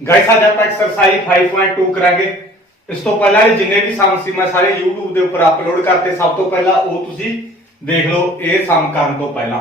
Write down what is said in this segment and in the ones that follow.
Guys आज आप exercise 5.2 करांगे। इस तो पहला जिन्ने भी सम सी मैं सारे YouTube ਦੇ ਉੱਪਰ ਅਪਲੋਡ ਕਰਤੇ। ਸਭ ਤੋਂ ਪਹਿਲਾਂ ਉਹ ਤੁਸੀਂ ਦੇਖ ਲਓ। ਇਹ ਸਮ ਕਰਨ ਤੋਂ ਪਹਿਲਾਂ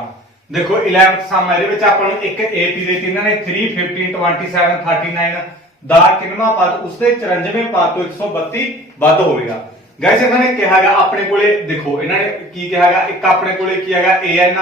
ਦੇਖੋ 11th ਸਮ ਇਹਦੇ ਵਿੱਚ ਆਪਾਂ ਨੂੰ ਇੱਕ AP ਦੇ ਇਹਨਾਂ ਨੇ 3 15 27 39 ਦਾ ਕਿੰਨਵਾਂ ਪਦ ਉਸਦੇ 94ਵੇਂ ਪਦ ਤੋਂ 132 ਵੱਧ ਹੋਵੇਗਾ। ਗਾਇਸ ਇਹਨਾਂ ਨੇ ਕਿਹਾਗਾ ਆਪਣੇ ਕੋਲੇ ਦੇਖੋ ਇਹਨਾਂ ਨੇ ਕੀ ਕਿਹਾਗਾ ਇੱਕ ਆਪਣੇ ਕੋਲੇ ਕੀ ਹੈਗਾ AN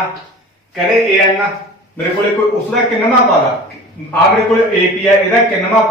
ਕਹਿੰਦੇ AN ਮੇਰੇ ਕੋਲੇ ਕੋਈ ਉਸਦਾ ਕਿੰਨਵਾਂ ਪਦ ਆ ਮੇਰੇ ਕੋਲ AP ਹੈ ਇਹਦਾ ਕਿੰਨਵਾਂ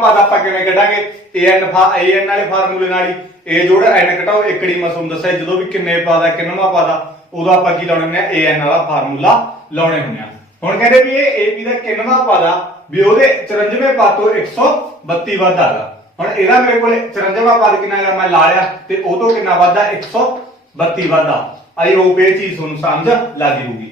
ਪਦ ਆਪਾਂ ਕਿਵੇਂ ਕੱਢਾਂਗੇ AN ਵਾਲੇ ਫਾਰਮੂਲੇ ਨਾਲ ਹੀ A ਜੋੜ N ਘਟਾਓ ਇਕੜੀ ਮੈਂ ਤੁਹਾਨੂੰ ਦੱਸਿਆ ਜਦੋਂ ਵੀ ਕਿੰਨੇ ਪਦ ਆ ਕਿੰਨਵਾਂ ਪਦ ਆ ਉਦੋਂ ਆਪਾਂ ਕੀ ਲਾਉਣੇ ਹੁੰਦੇ ਆ AN ਵਾਲਾ ਫਾਰਮੂਲਾ ਲਾਉਣੇ ਹੁੰਦੇ ਆ। ਹੁਣ ਕਹਿੰਦੇ ਵੀ ਇਹ AP ਦਾ ਕਿੰਨਵਾਂ ਪਦ ਆ ਵੀ ਉਹਦੇ 94ਵੇਂ ਪਦ ਤੋਂ 132 ਵੱਧ ਆਗਾ। ਹੁਣ ਇਹਦਾ ਮੇਰੇ ਕੋਲ 94ਵਾਂ ਪਦ ਕਿੰਨਾ ਹੈਗਾ ਮੈਂ ਲਾ ਲਿਆ ਤੇ ਉਹ ਤੋਂ ਕਿੰਨਾ ਵੱਧ ਆ 132 ਵੱਧ ਆ। ਆਈ ਹੋਪ ਇਹ ਚੀਜ਼ ਤੁਹਾਨੂੰ ਸਮਝ ਲੱਗ ਜੂਗੀ।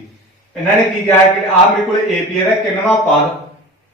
ਇਹਨਾਂ ਨੇ ਕੀ ਕਿਹਾ ਕਿ ਆ ਮੇਰੇ ਕੋਲ AP ਦਾ ਕਿੰਨਵਾਂ ਪਦ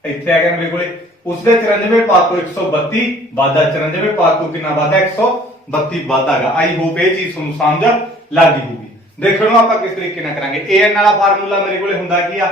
ਇੱਥੇ ਆ ਗਿਆ ਮੇਰੇ ਕੋਲੇ ਉਸਦੇ 94ਵੇਂ ਪਦ ਤੋਂ 132 ਵਾਧਾ 94ਵੇਂ ਪਦ ਤੋਂ ਕਿੰਨਾ ਵਾਧਾ 132 ਵਾਧਾਗਾ। ਆਈ ਹੋਪ ਇਹ ਚੀਜ਼ ਤੁਹਾਨੂੰ ਸਮਝ ਲੱਗ ਜੂਗੀ। ਦੇਖੋ ਨੂੰ ਆਪਾਂ ਕਿਸ ਤਰੀਕੇ ਨਾਲ ਕਰਾਂਗੇ। AN ਵਾਲਾ ਫਾਰਮੂਲਾ ਮੇਰੇ ਕੋਲੇ ਹੁੰਦਾ ਕੀ ਆ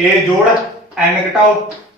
A ਜੋੜ N ਘਟਾਓ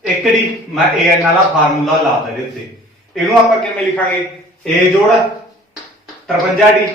ਇਕੜੀ ਮੈਂ AN ਵਾਲਾ ਫਾਰਮੂਲਾ ਲਾਤਾ ਇਹਦੇ ਉੱਤੇ। ਇਹਨੂੰ ਆਪਾਂ ਕਿਵੇਂ ਲਿਖਾਂਗੇ A ਜੋੜ 53D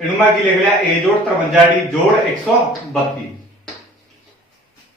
ਇਹਨੂੰ ਮੈਂ ਕੀ ਲਿਖ ਲਿਆ A ਜੋੜ 53D ਜੋੜ 132।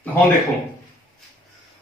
ਹੁਣ ਦੇਖੋ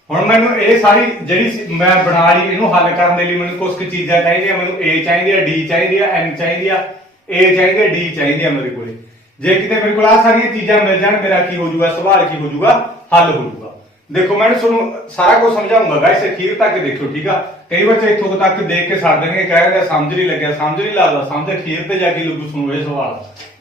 ਹੁਣ ਮੈਨੂੰ ਇਹ ਸਾਰੀ ਜਿਹੜੀ ਮੈਂ ਬਣਾ ਲਈ ਇਹਨੂੰ ਹੱਲ ਕਰਨ ਦੇ ਲਈ ਮੈਨੂੰ ਕੁਝ ਕੁ ਚੀਜ਼ਾਂ ਚਾਹੀਦੀਆਂ। ਮੈਨੂੰ A ਚਾਹੀਦੀ ਆ D ਚਾਹੀਦੀ ਆ N ਚਾਹੀਦੀ ਆ A ਚਾਹੀਦੀ ਆ D ਚਾਹੀਦੀ ਆ ਮੇਰੇ ਕੋਲੇ। ਜੇ ਕਿਤੇ ਮੇਰੇ ਕੋਲ ਆ ਸਾਰੀਆਂ ਚੀਜ਼ਾਂ ਮਿਲ ਜਾਣ ਮੇਰਾ ਕੀ ਹੋ ਜਾਊਗਾ ਸਵਾਲ ਕੀ ਹੋ ਜਾਊਗਾ ਹੱਲ ਹੋ ਜਾਊਗਾ। ਦੇਖੋ ਮੈਂ ਤੁਹਾਨੂੰ ਸਾਰਾ ਕੁਝ ਸਮਝਾਉਂਗਾ ਗਾਇਸ ਅਖੀਰ ਤੱਕ ਦੇਖਿਓ ਠੀਕ ਆ। ਕਈ ਬੱਚੇ ਇੱਥੋਂ ਤੱਕ ਦੇਖ ਕੇ ਛੱਡ ਦੇਣਗੇ ਕਹਿੰਦੇ ਸਮਝ ਨਹੀਂ ਲੱਗਿਆ ਸਮਝ ਨਹੀਂ ਲੱਗਦਾ ਸਮਝ ਅਖੀਰ ਤੇ ਜਾ ਕੇ ਲੱਗੂ ਸੁਣੋ ਇਹ ਸਵਾਲ।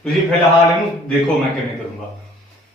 ਤੁਸੀਂ ਫਿਲਹਾਲ ਇਹਨੂੰ ਦੇਖੋ ਮੈਂ ਕਿਵੇਂ ਕਰੂੰਗਾ।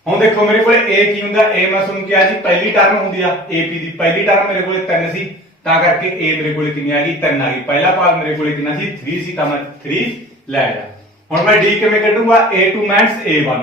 ਹੁਣ ਦੇਖੋ ਮੇਰੇ ਕੋਲੇ A ਕੀ ਹੁੰਦਾ A ਮੈਂ ਤੁਹਾਨੂੰ ਕਿਹਾ ਜੀ ਪਹਿਲੀ ਟਰਮ ਹੁੰਦੀ ਆ AP ਦੀ ਪਹਿਲੀ ਟਰਮ ਮੇਰੇ ਕੋਲੇ 3 ਸੀ ਤਾਂ ਕਰਕੇ A ਮੇਰੇ ਕੋਲੇ ਕਿੰਨੀ ਆ ਗਈ 3 ਆ ਗਈ। ਪਹਿਲਾ ਪਦ ਮੇਰੇ ਕੋਲੇ ਕਿੰਨਾ ਸੀ 3 ਸੀ ਤਾਂ ਮੈਂ 3 ਲੈ ਲਿਆ। ਹੁਣ ਮੈਂ D ਕਿਵੇਂ ਕੱਢੂੰਗਾ A2 - A1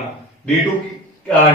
D2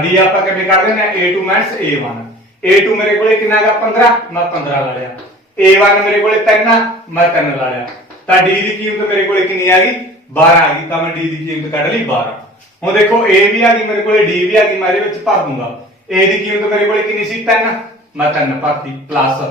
D ਆਪਾਂ ਕਿਵੇਂ ਕੱਢਦੇ ਨੇ A2 - A1 A2 ਮੇਰੇ ਕੋਲੇ ਕਿੰਨਾ ਹੈਗਾ 15 ਮੈਂ 15 ਲਾ ਲਿਆ। A1 ਮੇਰੇ ਕੋਲੇ 3 ਆ ਮੈਂ 3 ਲਾ ਲਿਆ ਤਾਂ D ਦੀ ਕੀਮਤ ਮੇਰੇ ਕੋਲੇ ਕਿੰਨੀ ਆ ਗਈ 12 ਆ ਗਈ ਤਾਂ ਮੈਂ D ਦੀ ਕੀਮਤ ਕੱਢ ਲਈ 12। ਹੁਣ ਦੇਖੋ A ਵੀ ਆ ਗਈ ਮੇਰੇ ਕੋਲੇ D ਵੀ ਆ ਗਈ ਮੈਂ ਇਹਦੇ ਵਿੱਚ ਭਰ ਦੂੰਗਾ। A ਦੀ ਕੀਮਤ ਮੇਰੇ ਕੋਲੇ ਕਿੰਨੀ ਸੀ 3 ਮੈਂ 3 ਭਰਤੀ ਪਲੱਸ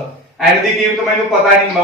N ਦੀ ਕੀਮਤ ਮੈਨੂੰ ਪਤਾ ਨਹੀਂ ਮੈਂ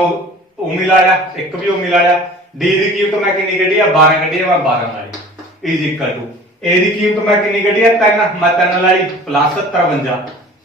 ਉਮੀ ਲਾ ਲਿਆ ਇੱਕ ਵੀ ਉਮੀ ਲਾ ਲਿਆ। D ਦੀ ਕੀਮਤ ਮੈਂ ਕਿੰਨੀ ਕੱਢੀ ਆ 12 ਕੱਢੀ ਆ ਮੈਂ 12 ਲਾ ਲਈ ਇਜ਼ ਇਕੁਅਲ ਟੂ A ਦੀ ਕੀਮਤ ਮੈਂ ਕਿੰਨੀ ਕੱਢੀ ਆ 3 ਮੈਂ 3 ਲਾ ਲਈ ਪਲੱਸ 53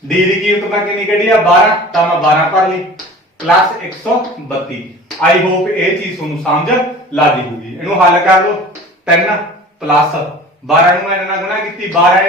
D ਦੀ ਕੀਮਤ ਮੈਂ ਕਿੰਨੀ ਕੱਢੀ ਆ 12 ਤਾਂ ਮੈਂ 12 ਭਰ ਲਈ ਪਲੱਸ 132। ਆਈ ਹੋਪ ਇਹ ਚੀਜ਼ ਤੁਹਾਨੂੰ ਸਮਝ ਲੱਗ ਜੂਗੀ। ਇਹਨੂੰ ਹੱਲ ਕਰ ਲਓ 3 ਪਲੱਸ 12 ਨੂੰ ਮੈਂ ਨਾਲ ਗੁਣਾ ਕੀਤੀ 12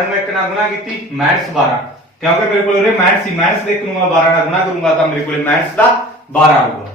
ਨੂੰ 1 ਨਾਲ ਗੁਣਾ ਕੀਤੀ -12 ਕਿਉਂਕਿ ਮੇਰੇ ਕੋਲ ਉਰੇ ਮਾਈਨਸ ਸੀ ਮਾਈਨਸ ਦੇ ਇੱਕ ਨੂੰ ਮੈਂ 12 ਨਾਲ ਗੁਣਾ ਕਰੂੰਗਾ ਤਾਂ ਮੇਰੇ ਕੋਲੇ ਮਾਈਨਸ ਦਾ 12 ਆਊਗਾ।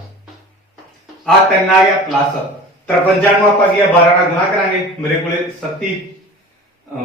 ਆ 3 ਆ ਗਿਆ ਪਲੱਸ 53 ਨੂੰ ਆਪਾਂ ਕੀ 12 ਨਾਲ ਗੁਣਾ ਕਰਾਂਗੇ ਮੇਰੇ ਕੋਲੇ 37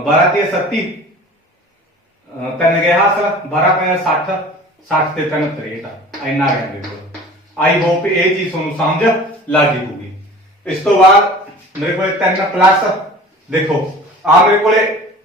12 ਤੇ 37 3 ਗਿਆ ਹਾਸਲ 12 × 60 60 ਤੇ 3 63 ਇੰਨਾ ਆ ਗਿਆ ਮੇਰੇ ਕੋਲ। ਆਈ ਹੋਪ ਇਹ ਚੀਜ਼ ਤੁਹਾਨੂੰ ਸਮਝ ਲੱਗ ਜੂਗੀ। ਇਸ ਤੋਂ ਬਾਅਦ ਮੇਰੇ ਕੋਲੇ 3 ਪਲੱਸ ਦੇਖੋ ਆ ਮੇਰੇ ਕੋਲੇ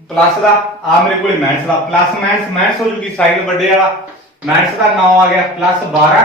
ਪਲੱਸ ਦਾ ਆ ਮੇਰੇ ਕੋਲੇ ਮਾਈਨਸ ਦਾ ਪਲੱਸ ਮਾਈਨਸ ਹੋ ਜੂਗੀ ਸਾਈਨ ਵੱਡੇ ਵਾਲਾ ਮਾਈਨਸ ਦਾ 9 ਆ ਗਿਆ ਪਲੱਸ 12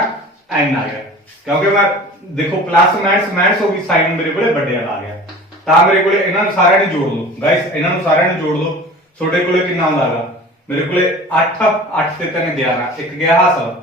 n ਆ ਗਿਆ ਕਿਉਂਕਿ ਮੈਂ ਦੇਖੋ ਪਲੱਸ ਮਾਈਨਸ ਹੋ ਗਈ ਸਾਈਨ ਮੇਰੇ ਕੋਲੇ ਵੱਡੇ ਵਾਲਾ ਆ ਗਿਆ ਤਾਂ ਮੇਰੇ ਕੋਲੇ ਇਹਨਾਂ ਨੂੰ ਸਾਰਿਆਂ ਨੂੰ ਜੋੜ ਲਓ ਗਾਇਸ ਇਹਨਾਂ ਨੂੰ ਸਾਰਿਆਂ ਨੂੰ ਜੋੜ ਲਓ। ਤੁਹਾਡੇ ਕੋਲੇ ਕਿੰਨਾ ਹੁੰਦਾ ਹੈਗਾ ਮੇਰੇ ਕੋਲੇ 8 ਤੇ 3 11 ਇੱਕ ਗਿਆ ਹਾਸਲ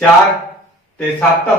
4 ਤੇ 7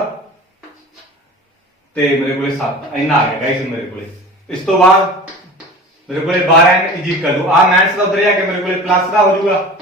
ਤੇ ਮੇਰੇ ਕੋਲੇ 7 ਇੰਨਾ ਆ ਗਿਆ ਗਾਇਸ ਮੇਰੇ ਕੋਲੇ। ਇਸ ਤੋਂ ਬਾਅਦ ਮੇਰੇ ਕੋਲੇ 12n ਇਜ ਇਕੁਅਲ ਟੂ ਆ ਮਾਈਨਸ ਦਾ ਉਧਰ ਜਾ ਕੇ ਮੇਰੇ ਕੋਲੇ ਪਲੱਸ ਦਾ ਹੋ ਜਾਊਗਾ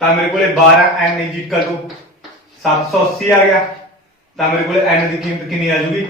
ਤਾਂ ਮੇਰੇ ਕੋਲੇ 12n ਇਜ ਇਕੁਅਲ ਟੂ 780 ਆ ਗਿਆ ਤਾਂ ਮੇਰੇ ਕੋਲੇ n ਦੀ ਕੀਮਤ ਕਿੰਨੀ ਆ ਜੂਗੀ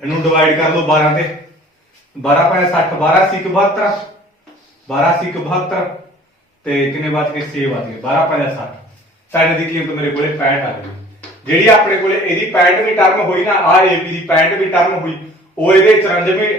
ਇਹਨੂੰ ਡਿਵਾਈਡ ਕਰ ਲਓ 12 ਤੇ 12 × 60 12 × 72 12 × 72 ਤੇ ਕਿੰਨੇ ਬਚ ਗਏ 6 ਬਚ ਗਏ 12 × 60 ਤਾਂ n ਦੀ ਕੀਮਤ ਮੇਰੇ ਕੋਲੇ 65 ਆ ਗਈ। ਜਿਹੜੀ ਆਪਣੇ ਕੋਲੇ ਇਹਦੀ 65ਵੀਂ ਟਰਮ ਹੋਈ ਨਾ ਆ AP ਦੀ 65ਵੀਂ ਟਰਮ ਹੋਈ ਉਹ ਇਹਦੇ 94ਵੇਂ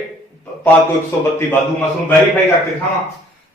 ਪਦ ਤੋਂ 132 ਵਾਧੂ ਮੈਂ ਤੁਹਾਨੂੰ ਵੈਰੀਫਾਈ ਕਰਕੇ ਦਿਖਾਵਾਂ।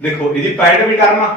ਦੇਖੋ ਇਹਦੀ 65ਵੀਂ ਟਰਮ ਆ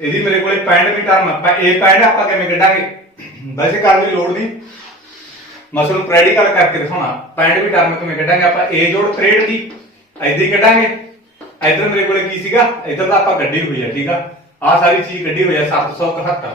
ਇਹਦੀ ਮੇਰੇ ਕੋਲੇ 65ਵੀਂ ਟਰਮ ਆ ਇਹ 65 ਆਪਾਂ ਕਿਵੇਂ ਕੱਢਾਂਗੇ ਵੈਸੇ ਕਰਨ ਦੀ ਲੋੜ ਨਹੀਂ ਮੈਂ ਤੁਹਾਨੂੰ ਪ੍ਰੈਕਟੀਕਲ ਕਰਕੇ ਦਿਖਾਉਣਾ। 65ਵੀਂ ਟਰਮ ਕਿਵੇਂ ਕੱਢਾਂਗੇ ਆਪਾਂ A ਜੋੜ 63 ਦੀ ਏਦਾਂ ਹੀ ਕੱਢਾਂਗੇ। ਇਧਰ ਮੇਰੇ ਕੋਲੇ ਕੀ ਸੀਗਾ ਇਧਰ ਤਾਂ ਆਪਾਂ ਕੱਢੀ ਹੋਈ ਆ ਠੀਕ ਆ ਆ ਸਾਰੀ ਚੀਜ਼ ਕੱਢੀ ਹੋਈ ਆ 771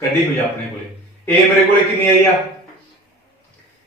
ਕੱਢੀ ਹੋਈ ਆ ਆਪਣੇ ਕੋਲੇ। A ਮੇਰੇ ਕੋਲੇ ਕਿੰਨੀ ਆਈ ਆ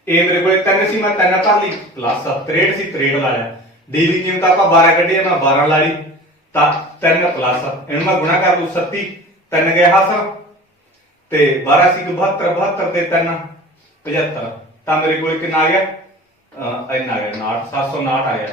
A ਮੇਰੇ ਕੋਲੇ 3 ਸੀ ਮੈਂ 3 ਭਰ ਲਈ ਪਲੱਸ 63 ਸੀ 63 ਲਾ ਲਿਆ। D ਦੀ ਕੀਮਤ ਆਪਾਂ 12 ਕੱਢੀ ਆ ਮੈਂ 12 ਲਾ ਲਈ ਤਾਂ 3 ਪਲੱਸ ਇਹਨੂੰ ਮੈਂ ਗੁਣਾ ਕਰ ਦੂ 37 3 ਗਿਆ ਹਾਸਲ ਤੇ 12 ਸੀ 72 72 ਤੇ 3 75 ਤਾਂ ਮੇਰੇ ਕੋਲ ਕਿੰਨਾ ਆ ਗਿਆ ਇੰਨਾ ਆ ਗਿਆ 59 759 ਆ ਗਿਆ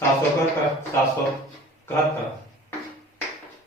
771 771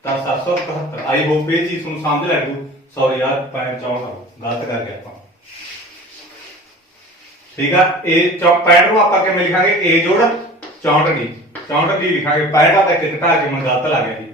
ਤਾਂ 771 आई होप ये चीज ਤੁਹਾਨੂੰ ਸਮਝ ਲੱਗ ਗਈ सॉरी यार 65 गलत कर गया ਆਪਾਂ ठीक है ए 65 ਨੂੰ ਆਪਾਂ ਕਿਵੇਂ ਲਿਖਾਂਗੇ a ਜੋੜ 64 ਦੀ 64 ਦੀ ਲਿਖਾਂਗੇ 65 ਦਾ ਇੱਕ ਘਟਾ ਕੇ ਮੈਂ ਗਲਤ ਲਾ ਗਿਆ ਜੀ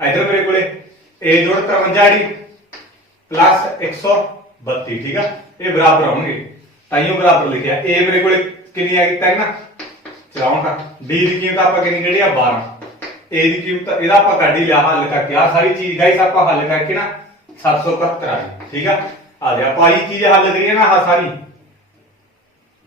ਇਧਰ ਮੇਰੇ ਕੋਲੇ a ਜੋੜ 53 ਦੀ प्लस 132 ठीक है ये बराबर होंगे ताइयों बराबर लिखा ए मेरे को कितनी आ गई 3 64 डी की कीमत आप कितनी कड़ी 12 ए की कीमत ਇਹਦਾ ਆਪਾਂ ਕੱਢ ਹੀ ਲਿਆ ਹੱਲ ਕਰਕੇ ਆ ਸਾਰੀ ਚੀਜ਼ ਗਾਇਸ ਆਪਾਂ ਹੱਲ ਕਰਕੇ ਨਾ 771 ਆ ਗਈ ठीक है ਆ ਜਾ ਆਪਾਂ ਇਹ ਚੀਜ਼ ਹੱਲ ਕਰੀਏ ਨਾ ਆ ਸਾਰੀ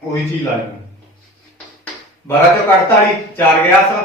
ਉਹੀ ਚੀਜ਼ ਲਾ ਲਈ 12 ਚੋਂ 48 4 ਗਿਆ ਅਸਲ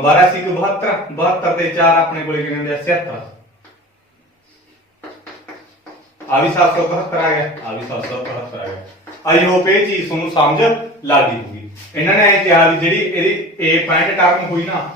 12 ਸੀ 72 72 ਤੇ 4 ਆਪਣੇ ਕੋਲੇ ਕਿੰਨੇ ਹੁੰਦੇ 77 ਆ ਵੀ 771 ਆ ਗਿਆ ਆ ਵੀ 771 ਆ ਗਿਆ ਆਈ ਹੋਪ ਇਹ ਚੀਜ਼ ਤੁਹਾਨੂੰ ਸਮਝ ਲੱਗ ਗਈ ਹੋਊਗੀ ਇਹਨਾਂ ਨੇ ਇਹ ਕਿਹਾ ਵੀ ਜਿਹੜੀ ਇਹਦੀ a ਪੁਆਇੰਟ ਟਰਮ ਹੋਈ ਨਾ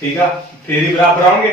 ਠੀਕ ਆ ਫੇਰ ਹੀ ਬਰਾਬਰ ਆਉਣਗੇ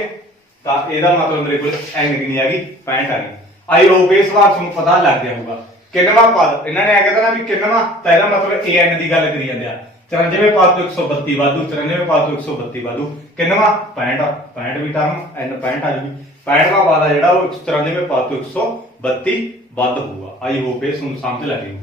ਤਾਂ ਇਹਦਾ ਮਤਲਬ ਮੇਰੇ ਕੋਲ n ਕਿੰਨੀ ਆ ਗਈ 65 ਆ ਗਈ ਆਈ ਹੋਪ ਇਹ ਸਵਾਲ ਤੁਹਾਨੂੰ ਪਤਾ ਲੱਗ ਗਿਆ ਹੋਊਗਾ ਕਿੰਨਵਾਂ ਪਦ ਇਹਨਾਂ ਨੇ ਆ ਕਹਿੰਦਾ ਨਾ ਵੀ ਕਿੰਨਵਾਂ ਤਾਂ ਇਹਦਾ ਮਤਲਬ an ਦੀ ਗੱਲ ਕਰੀ ਜਾਂਦੇ ਆ 94 ਪਦ ਤੋਂ 132 ਵਾਧੂ 94 ਪਦ ਤੋਂ 132 ਵਾਧੂ ਕਿੰਨਵਾਂ 65 65 ਵੀ ਟਰਮ n 65 ਆ ਜੂਗੀ 65ਵਾਂ ਪਦ ਆ ਜਿਹੜਾ ਉਹ 94 ਪਦ ਤੋਂ 132 ਵੱਧ ਹੋਊਗਾ ਆਈ ਹੋਪ ਇਹ ਤੁਹਾਨੂੰ ਸਮਝ ਲੱਗ ਗਈ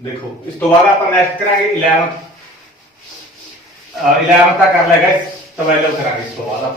देखो इस तो बाद आप नेक्स्ट करांगे 11th 11th का कर लेगा 12 करांगे इस तो बाद आप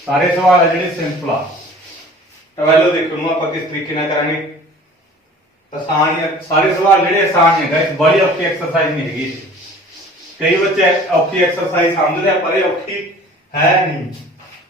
सारे सवाल है जेडे सिंपल आ 12 देखो नु आप किस तरीके ना करांगे आसान है सारे सवाल जेडे आसान है गाइस बड़ी औखी एक्सरसाइज नहीं हैगी कई बच्चे औखी एक्सरसाइज समझते हैं पर औखी है नहीं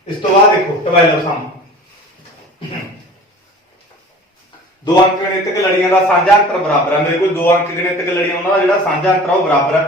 इस तो बाद देखो 12 सम दो अंक गणितक लड़ियां ਦਾ ਸਾਂਝਾ ਅੰਤਰ ਬਰਾਬਰ ਹੈ ਮੇਰੇ ਕੋਲ ਦੋ ਅੰਕ ਗਣਿਤਕ ਲੜੀਆਂ ਉਹਨਾਂ ਦਾ ਜਿਹੜਾ ਸਾਂਝਾ ਅੰਤਰ ਉਹ ਬਰਾਬਰ ਹੈ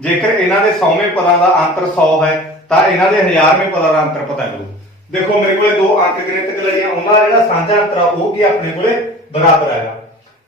ਜੇਕਰ ਇਹਨਾਂ ਦੇ 100ਵੇਂ ਪਦਾਂ ਦਾ ਅੰਤਰ 100 ਹੈ ਤਾਂ ਇਹਨਾਂ ਦੇ 1000ਵੇਂ ਪਦਾਂ ਦਾ ਅੰਤਰ ਪਤਾ ਕਰੋ ਦੇਖੋ ਮੇਰੇ ਕੋਲੇ ਦੋ ਅੰਕ ਗਣਿਤਕ ਲੜੀਆਂ ਉਹਨਾਂ ਦਾ ਜਿਹੜਾ ਸਾਂਝਾ ਅੰਤਰ ਆ ਉਹ ਕੀ ਆਪਣੇ ਕੋਲੇ ਬਰਾਬਰ ਹੈਗਾ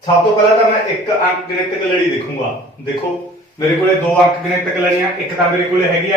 ਸਭ ਤੋਂ ਪਹਿਲਾਂ ਤਾਂ ਮੈਂ ਇੱਕ ਅੰਕ ਗਣਿਤਕ ਲੜੀ ਦੇਖੂੰਗਾ ਦੇਖੋ ਮੇਰੇ ਕੋਲੇ ਦੋ ਅੰਕ ਗਣਿਤਕ ਲੜੀਆਂ ਇੱਕ ਤਾਂ ਮੇਰੇ ਕੋਲੇ ਹੈਗੀ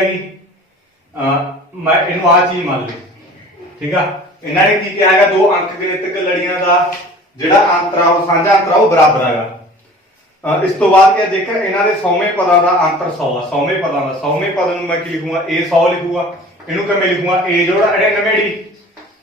ਮੈਂ ਇਹਨੂੰ ਆ ਚੀਜ਼ ਮੰਨ ਲਈ ਠੀਕ ਆ ਇਹਨਾਂ ਨੇ ਕੀ ਕਿਹਾ ਹੈਗਾ ਦੋ ਅੰਕ ਗਣਿਤਕ ਲੜੀਆਂ ਦਾ ਜਿਹੜਾ ਅੰਤਰ ਆ ਉਹ ਸਾਂਝਾ ਅੰਤਰ ਆ ਉਹ ਬਰਾਬਰ ਹੈਗਾ ਇਸ ਤੋਂ ਬਾਅਦ ਕਿ ਜੇਕਰ ਇਹਨਾਂ ਦੇ 100ਵੇਂ ਪਦਾਂ ਦਾ ਅੰਤਰ 100 ਆ 100ਵੇਂ ਪਦਾਂ ਦਾ 100ਵੇਂ ਪਦ ਨੂੰ ਮੈਂ ਕੀ ਲਿਖੂੰਗਾ a 100 ਲਿਖੂੰਗਾ ਇਹਨੂੰ ਕਿਵੇਂ ਲਿਖੂੰਗਾ a ਜੋੜ 99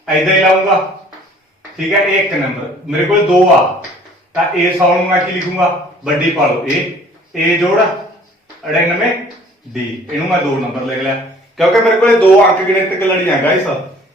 ਐਦਾਂ ਹੀ ਲਾਉਂਗਾ ਠੀਕ ਹੈ ਇਹ ਇੱਕ ਨੰਬਰ ਮੇਰੇ ਕੋਲ ਦੋ ਆ ਤਾਂ a 100 ਨੂੰ ਮੈਂ ਕੀ ਲਿਖੂੰਗਾ ਵੱਡੀ ਪਾ ਲਓ a ਜੋੜ 99 d ਇਹਨੂੰ ਮੈਂ ਦੋ ਨੰਬਰ ਲਿਖ ਲਿਆ ਕਿਉਂਕਿ ਮੇਰੇ ਕੋਲ ਦੋ ਅੰਕ ਗਣਿਤਕ ਲੜੀਆਂ ਗਾਇਸ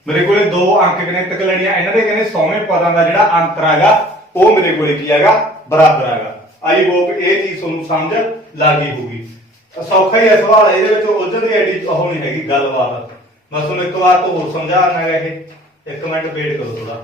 ਮੇਰੇ ਕੋਲੇ ਦੋ ਅੰਕ ਗਣਿਤਕ ਲੜੀਆਂ ਇਹਨਾਂ ਦੇ ਕਹਿੰਦੇ 100ਵੇਂ ਪਦਾਂ ਦਾ ਜਿਹੜਾ ਅੰਤਰ ਹੈਗਾ ਉਹ ਮੇਰੇ ਕੋਲੇ ਕੀ ਹੈਗਾ ਬਰਾਬਰ ਹੈਗਾ ਆਈ ਹੋਪ ਇਹ ਚੀਜ਼ ਤੁਹਾਨੂੰ ਸਮਝ ਲੱਗ ਗਈ ਹੋਊਗੀ ਸੌਖਾ ਹੀ ਹੈ ਸਵਾਲ ਇਹਦੇ ਵਿੱਚ ਉਲਝਣ ਦੀ ਐਡੀ ਉਹ ਨਹੀਂ ਹੈਗੀ ਗੱਲਬਾਤ ਮੈਂ ਤੁਹਾਨੂੰ ਇੱਕ ਵਾਰ ਤੋਂ ਹੋਰ ਸਮਝਾਉਣਾ ਹੈਗਾ ਇਹ ਇੱਕ ਮਿੰਟ ਵੇਟ ਕਰੋ ਥੋੜਾ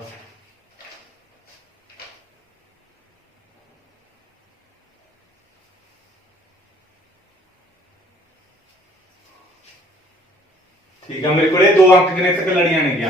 ठीक है मेरे को दो अंक गणितक लड़ियां ने गया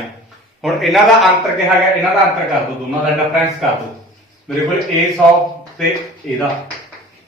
हुण इन्हां दा अंतर किहा गया इन्हां दा अंतर कर दो दोनों दा डिफरेंस कर दो मेरे को a 100 ते इहदा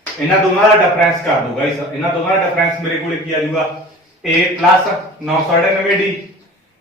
इन्हां दोनों दा डिफरेंस कर दो गाइस इन्हां दोनों दा डिफरेंस मेरे को की आ जाऊगा a plus 999 d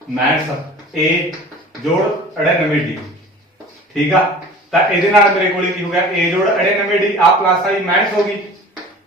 minus a जोड़ 99 d ठीक है तो इहदे नाल मेरे को की हो गया a जोड़ 99 d आ प्लस आई माइनस होगी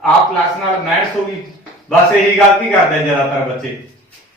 आ प्लस नाल माइनस होगी बस यही गलती करते हैं ज्यादातर बच्चे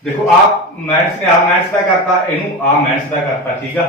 देखो आप मैथ्स ने आ मैथ्स ਦਾ ਕਰਤਾ ਇਹਨੂੰ ਆ ਮੈਥਸ ਦਾ ਕਰਤਾ ਠੀਕ ਆ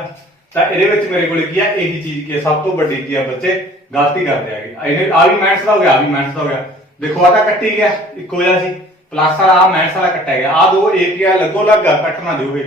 ਤਾਂ ਇਹਦੇ ਵਿੱਚ ਮੇਰੇ ਕੋਲ ਕੀ ਆ ਇਹੀ ਚੀਜ਼ ਕੀ ਸਭ ਤੋਂ ਵੱਡੀ ਕੀ ਆ ਬੱਚੇ ਗਲਤੀ ਕਰਦੇ ਆਗੇ ਇਹਨੇ ਆ ਵੀ ਮੈਥਸ ਦਾ ਹੋ ਗਿਆ ਆ ਵੀ ਮੈਥਸ ਦਾ ਹੋ ਗਿਆ ਦੇਖੋ ਆ ਤਾਂ ਕੱਟੀ ਗਿਆ ਇੱਕੋ ਜਿਹਾ ਸੀ ਪਲੱਸ ਵਾਲਾ ਆ ਮੈਥਸ ਵਾਲਾ ਕੱਟਿਆ ਗਿਆ ਆ ਦੋ ਏ ਕੀ ਆ ਲੱਗੋ ਲੱਗ ਕੱਟ ਨਾ ਦਿਓਗੇ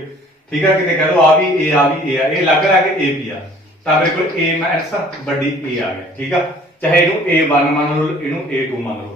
ਠੀਕ ਆ ਕਿਤੇ ਕਹ ਦੋ ਆ ਵੀ ਏ ਆ ਵੀ ਏ ਆ ਇਹ ਲੱਗ ਲੱਗ ਏ ਪੀ ਆ ਤਾਂ ਮੇਰੇ ਕੋਲ ਏ ਮੈਥਸ ਵੱਡੀ ਏ ਆ ਗਿਆ ਠੀਕ ਆ ਚਾਹੇ ਇਹਨੂੰ a1 ਮੰਨ ਲਓ ਇਹਨੂੰ a2 ਮੰਨ ਲਓ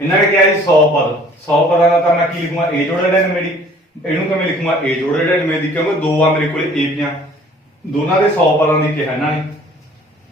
ਇਹਨਾਂ ਨੇ ਕਿਹਾ ਜੀ 100 ਪਦ 100 ਪਦਾਂ ਦਾ ਤਾਂ ਮੈਂ ਕੀ ਲਿਖੂੰਗਾ a ਜੋੜ 99 ਇਹਨੂੰ ਕਿਵੇਂ ਲਿਖੂੰਗਾ a ਜੋੜ 99 ਦੀ ਕਿਉਂਕਿ ਦੋ ਆ ਮੇਰੇ ਕੋਲੇ a ਪੀਆਂ ਦੋਨਾਂ ਦੇ 100 ਪਦਾਂ ਦੀ ਕਿਹਾ ਇਹਨਾਂ ਨੇ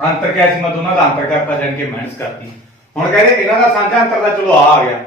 ਅੰਤਰ ਕਿਹਾ ਸੀ ਮੈਂ ਦੋਨਾਂ ਦਾ ਅੰਤਰ ਕਰਤਾ ਜਾਨ ਕੇ ਮਾਈਨਸ ਕਰਤੀ ਹੁਣ ਕਹਿੰਦੇ ਇਹਨਾਂ ਦਾ ਸਾਂਝਾ ਅੰਤਰ ਦਾ ਚਲੋ ਆ ਗਿਆ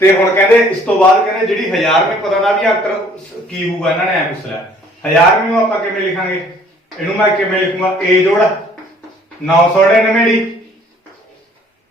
ਤੇ ਹੁਣ ਕਹਿੰਦੇ ਇਸ ਤੋਂ ਬਾਅਦ ਕਹਿੰਦੇ ਜਿਹੜੀ 1000ਵੇਂ ਪਦਾਂ ਦਾ ਵੀ ਅੰਤਰ ਕੀ ਹੋਊਗਾ ਇਹਨਾਂ ਨੇ ਐ ਪੁੱਛ ਲਿਆ 1000ਵੇਂ ਨੂੰ ਆਪਾਂ ਕਿਵੇਂ ਲਿਖਾਂਗੇ ਇਹਨੂੰ ਮੈਂ ਕਿਵੇਂ ਲਿਖੂੰਗਾ a ਜੋੜ 999 ਦੀ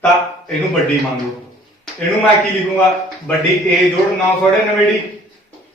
ਤਾਂ ਇਹਨੂੰ ਵੱਡੀ ਮੰਨ ਲਓ ਇਹਨੂੰ ਮੈਂ ਕੀ ਲਿਖੂੰਗਾ ਵੱਡੀ a ਜੋੜ 999 ਦੀ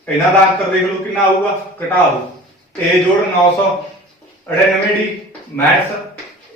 ਇਹਨਾਂ ਦਾ ਅੰਤਰ ਦੇਖ ਲਓ ਕਿੰਨਾ ਆਊਗਾ, ਘਟਾ ਦਿਓ। a ਜੋੜ 999 ਡੀ ਮਾਈਨਸ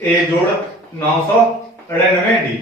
a ਜੋੜ 999 ਡੀ।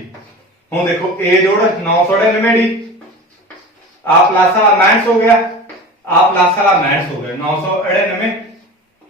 ਹੁਣ ਦੇਖੋ a ਜੋੜ 999 ਡੀ, ਆ ਪਲੱਸ ਵਾਲਾ ਮਾਈਨਸ ਹੋ ਗਿਆ, ਆ ਪਲੱਸ ਵਾਲਾ ਮਾਈਨਸ ਹੋ ਗਿਆ, 999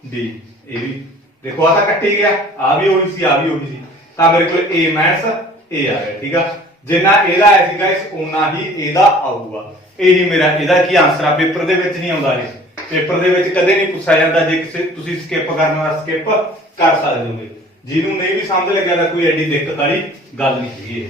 डी। ਇਹ ਵੀ ਦੇਖੋ ਆ ਤਾਂ ਕੱਟੀ ਗਿਆ, ਆ ਵੀ ਉਹੀ ਸੀ, ਆ ਵੀ ਉਹੀ ਸੀ, ਤਾਂ ਮੇਰੇ ਕੋਲ a ਮਾਈਨਸ a ਆ ਗਿਆ। ਠੀਕ ਆ, ਜਿੰਨਾ ਇਹਦਾ ਆਇਆ ਸੀ ਗਾਇਸ ਉਨਾ ਹੀ ਇਹਦਾ ਆਊਗਾ। ਇਹੀ ਮੇਰਾ ਇਹਦਾ ਕੀ ਆਨਸਰ ਆ। ਪੇਪਰ ਦੇ ਵਿੱਚ ਨਹੀਂ ਆਉਂਦਾ, ਇਹ ਪੇਪਰ ਦੇ ਵਿੱਚ ਕਦੇ ਨਹੀਂ ਪੁੱਛਿਆ ਜਾਂਦਾ। ਜੇ ਕਿਸੇ ਤੁਸੀਂ ਸਕਿਪ ਕਰਨਾ ਸਕਿਪ ਕਰ ਸਕਦੇ ਹੋਗੇ। ਜਿਹਨੂੰ ਨਹੀਂ ਵੀ ਸਮਝ ਲੱਗਿਆ ਤਾਂ ਕੋਈ ਐਡੀ ਦਿੱਕਤ ਵਾਲੀ ਗੱਲ ਨਹੀਂ ਹੈਗੀ ਇਹ।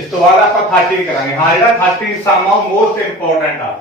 ਇਸ ਤੋਂ ਬਾਅਦ ਆਪਾਂ 13 ਕਰਾਂਗੇ। ਹਾਂ, ਜਿਹੜਾ 13 ਸਮ ਆ ਮੋਸਟ ਇੰਪੋਰਟੈਂਟ ਆ।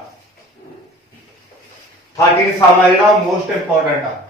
13 ਸਮ ਆ ਜਿਹੜਾ ਮੋਸਟ ਇੰਪੋਰਟੈਂਟ ਆ।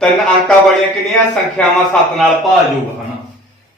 ਤਿੰਨ ਅੰਕਾਂ ਵਾਲੀਆਂ ਕਿੰਨੀਆਂ ਸੰਖਿਆਵਾਂ 7 ਨਾਲ ਭਾਜਯੋਗ ਹਨ।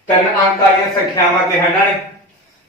ਤਿੰਨ ਅੰਕ ਵਾਲੀਆਂ ਸੰਖਿਆਵਾਂ ਤੇ ਇਹਨਾਂ ਨੇ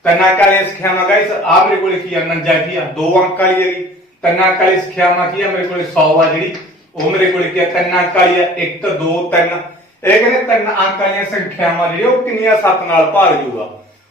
ਤਿੰਨ ਅੰਕ ਵਾਲੀਆਂ ਸੰਖਿਆਵਾਂ ਗਾਇਸ ਆ ਮੇਰੇ ਕੋਲ ਕੀ ਆ 49 ਕੀ ਆ, 2 ਅੰਕ ਵਾਲੀ ਹੈਗੀ। ਤਿੰਨ ਅੰਕ ਵਾਲੀ ਸੰਖਿਆਵਾਂ ਕੀ ਆ ਮੇਰੇ ਕੋਲ 100 ਆ ਜਿਹੜੀ, ਉਹ ਮੇਰੇ ਕੋਲ ਕੀ ਆ ਤਿੰਨ ਅੰਕ ਵਾਲੀ ਆ 1 2 3। ਇਹ ਕਹਿੰਦੇ ਤਿੰਨ ਅੰਕ ਵਾਲੀਆਂ ਸੰਖਿਆਵਾਂ ਜਿਹੜੀਆਂ ਉਹ ਕਿੰਨੀਆਂ 7 ਨਾਲ ਭਾਜਯੋਗ ਆ।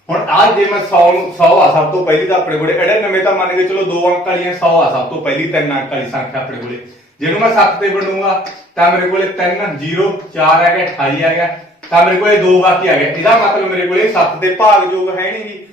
ਹੁਣ ਆ ਜੇ ਮੈਂ 100 ਨੂੰ 100 ਆ ਸਭ ਤੋਂ ਪਹਿਲੀ ਤਾਂ ਆਪਣੇ ਕੋਲੇ, 99 ਤਾਂ ਮੰਨ ਕੇ ਚਲੋ 2 ਅੰਕ ਵਾਲੀਆਂ 100 ਆ ਸਭ ਤੋਂ ਪਹਿਲੀ ਤਿੰਨ ਅੰਕ ਵਾਲੀ ਸੰਖਿਆ ਆਪਣੇ ਕੋਲੇ। ਜਿਹਨੂੰ ਮੈਂ 7 ਤੇ ਵੰਡੂਗਾ ਤਾਂ ਮੇਰੇ ਕੋਲੇ 3 0 4 ਆ ਗਿਆ, 28 ਆ ਗਿਆ, ਤਾਂ ਮੇਰੇ ਕੋਲੇ 2 ਬਾਕੀ ਆ ਗਿਆ। ਇਹਦਾ ਮਤਲਬ ਮੇਰੇ ਕੋਲੇ 7 ਦੇ ਭਾਗਯੋਗ ਹੈ ਨਹੀਂ ਗੀ।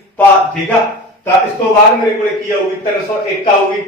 ਠੀਕ ਆ, ਤਾਂ ਇਸ ਤੋਂ ਬਾਅਦ ਮੇਰੇ ਕੋਲੇ ਕੀ ਆਊਗੀ 301 ਆਊਗੀ,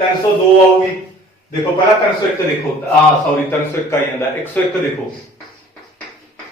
302 ਆਊਗੀ। ਦੇਖੋ ਪਹਿਲਾਂ 301 ਦੇਖੋ, ਸੌਰੀ 301 ਆ ਜਾਂਦਾ, 101 ਦੇਖੋ,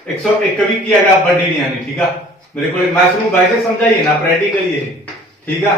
101 ਵੀ ਕੀ ਹੈਗਾ ਵੱਡੀ ਨਹੀਂ ਆਣੀ। ਠੀਕ ਆ, ਮੇਰੇ ਕੋਲੇ ਮੈਂ ਤੁਹਾਨੂੰ ਗਾਇਸ ਸਮਝਾਈਏ ਨਾ ਪ੍ਰੈਕਟੀਕਲੀ ਇਹ। ਠੀਕ ਆ,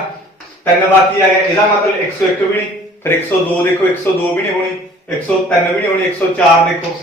3 ਬਾਕੀ ਆ ਗਿਆ, ਇਹਦਾ ਮਤਲਬ 101 ਵੀ ਨਹੀਂ। ਫਿਰ 102 ਦੇਖੋ, 102 ਵੀ ਨਹੀਂ ਹੋਣੀ, 103 ਵੀ ਨਹੀਂ ਹੋਣੀ, 104 ਦੇਖੋ।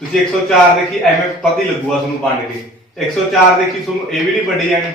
ਤੁਸੀਂ 104 ਦੇਖੀ ਐਵੇਂ ਪਤਾ ਹੀ ਲੱਗੂਗਾ ਤੁਹਾਨੂੰ ਵੰਡ ਕੇ। 104 ਦੇਖੀ ਤੁਹਾਨੂੰ ਇਹ ਵੀ ਨਹੀਂ ਵੱਡੀ ਆਣੀ।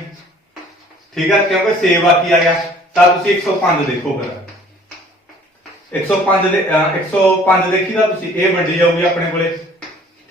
ਠੀਕ ਆ, ਕਿਉਂਕਿ 6 ਬਾਕੀ ਆ ਗਿਆ, ਤਾਂ ਤੁਸੀਂ 105 ਦੇਖੋ। ਫਿਰ 105 ਦੇਖੀ ਤਾਂ ਤੁਸੀਂ ਇਹ ਵੰਡੀ ਜਾਊਗੀ ਆਪਣੇ ਕੋਲੇ।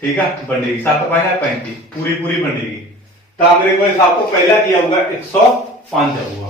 ਠੀਕ ਆ, ਵੰਡੇਗੀ 7 5 35 ਪੂਰੀ ਵੰਡੇਗੀ। ਤਾਂ ਮੇਰੇ ਕੋਲੇ ਸਭ ਤੋਂ ਪਹਿਲਾਂ ਕੀ ਆਊਗਾ 105 ਆਊਗਾ।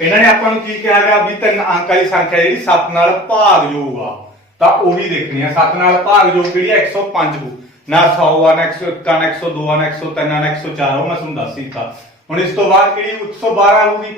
ਇਹਨਾਂ ਨੇ ਆਪਾਂ ਨੂੰ ਕੀ ਕਿਹਾ ਗਿਆ ਵੀ ਤਿੰਨ ਅੰਕ ਵਾਲੀ ਸੰਖਿਆ ਜਿਹੜੀ 7 ਨਾਲ ਭਾਗਯੋਗ ਆ, ਤਾਂ ਉਹੀ ਦੇਖਣੀ ਆ। 7 ਨਾਲ ਭਾਗਯੋਗ ਜਿਹੜੀ ਆ 105 ਹੋ, ਨਾ 100 ਆ, ਨਾ 101 ਨਾ 102 ਨਾ 103 ਨਾ 104, ਉਹ ਮੈਂ ਤੁਹਾਨੂੰ ਦੱਸ ਹੀ ਦਿੱਤਾ। ਹੁਣ ਇਸ ਤੋਂ ਬਾਅਦ ਕਿਹੜੀ 112 ਆਊਗੀ।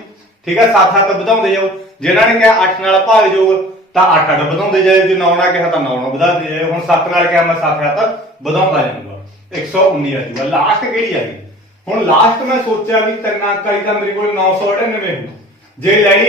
ਠੀਕ ਆ, 7 ਵਧਾਉਂਦੇ ਜਾਓ। ਜਿਹਨਾਂ ਨੇ ਕਿਹਾ 8 ਨਾਲ ਭਾਗਯੋਗ ਤਾਂ 8 ਵਧਾਉਂਦੇ ਜਾਓ, ਜੇ 9 ਨਾਲ ਕਿਹਾ ਤਾਂ 9 ਵਧਾਉਂਦੇ ਜਾਓ। ਹੁਣ 7 ਨਾਲ ਕਿਹਾ ਮੈਂ 7 ਵਧਾਉਂਦਾ ਜਾਊਗਾ, 119 ਆ ਜਾਊਗਾ। ਲਾਸਟ ਕਿਹੜੀ ਆ ਗਈ? ਹੁਣ ਲਾਸਟ ਮੈਂ ਸੋਚਿਆ ਵੀ ਤਿੰਨ ਅੰਕ ਵਾਲੀ ਤਾਂ ਮੇਰੇ ਕੋਲ 999 ਹੋ। ਜੇ ਲੈਣੀ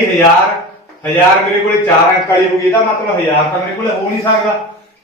1000 ਮੇਰੇ ਕੋਲੇ 4 ਅੰਕ ਵਾਲੀ ਹੋਗੀ, ਇਹਦਾ ਮਤਲਬ 1000 ਤਾਂ ਮੇਰੇ ਕੋਲੇ ਹੋ ਨਹੀਂ ਸਕਦਾ।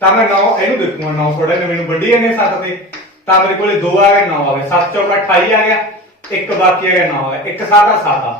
ਤਾਂ ਮੈਂ 9 ਇਹਨੂੰ ਦੇਖੂਗਾ 999 ਨੂੰ ਵੱਡੀ ਇਹਨੇ 7 ਤੇ, ਤਾਂ ਮੇਰੇ ਕੋਲੇ 2 ਆ ਗਿਆ, 9 ਆ ਗਿਆ, 7 ਚੌਕਾ 28 ਆ ਗਿਆ, 1 ਬਾਕੀ ਆ ਗਿਆ 9 ਆ ਗਿਆ, 1 7 ਆ 7 ਆ।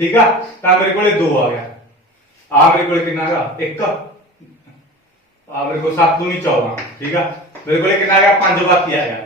ਠੀਕ ਆ, ਤਾਂ ਮੇਰੇ ਕੋਲੇ 2 ਆ ਗਿਆ। ਆ ਮੇਰੇ ਕੋਲੇ ਕਿੰਨਾ ਹੈਗਾ 1, ਆ ਮੇਰੇ ਕੋਲ 7 ਨਹੀਂ 14। ਠੀਕ ਆ, ਮੇਰੇ ਕੋਲੇ ਕਿੰਨਾ ਹੈਗਾ 5 ਬਾਕੀ ਆ ਗਿਆ।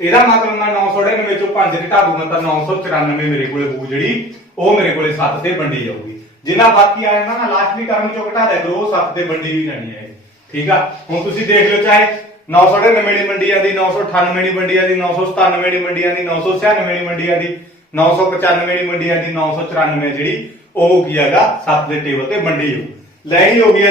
ਇਹਦਾ ਮਤਲਬ ਮੈਂ 999 ਚੋਂ 5 ਘਟਾ ਦੂੰਗਾ ਤਾਂ 994 ਮੇਰੇ ਕੋਲੇ ਹੋਊ, ਜਿਹੜੀ ਉਹ ਮੇਰੇ ਕੋਲੇ 7 ਤੇ ਵੰਡੀ ਜਾਊਗੀ। ਜਿੰਨਾ ਬਾਕੀ ਆ ਜਾਂਦਾ ਨਾ ਲਾਸਟਲੀ ਟਰਮ ਚੋਂ ਘਟਾ ਦਿਆ ਕਰੋ, ਉਹ 7 ਤੇ ਵੰਡੀ ਵੀ ਜਾਣੀ ਹੈ। ਠੀਕ ਆ, ਹੁਣ ਤੁਸੀਂ ਦੇਖ ਲਓ ਚਾਹੇ 999 ਦੀ ਮੰਡੀ ਆਂਦੀ, 998 ਦੀ ਮੰਡੀ ਆਂਦੀ, 997 ਦੀ ਮੰਡੀ ਆਂਦੀ, 996 ਦੀ ਮੰਡੀ ਆਂਦੀ, 995 ਦੀ ਮੰਡੀ ਆਂਦੀ, 994 ਜਿਹੜੀ ਉਹ ਕੀ ਹੈਗਾ 7 ਦੇ ਟੇਬਲ ਤੇ ਵੰਡੀ ਹੋ ਲੈਣੀ ਹੋ ਗਈ ਆ,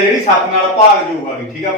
ਜਿਹੜੀ 7 ਨਾਲ ਭਾਗਯੋਗ ਆ ਗਈ। ਠੀਕ ਆ,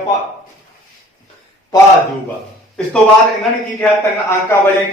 ਭਾਗਯੋਗ ਆ। ਇਸ ਤੋਂ ਬਾਅਦ ਇਹਨਾਂ ਨੇ ਕੀ ਕਿਹਾ ਤਿੰਨ ਅੰਕਾਂ ਵਾਲੀਆਂ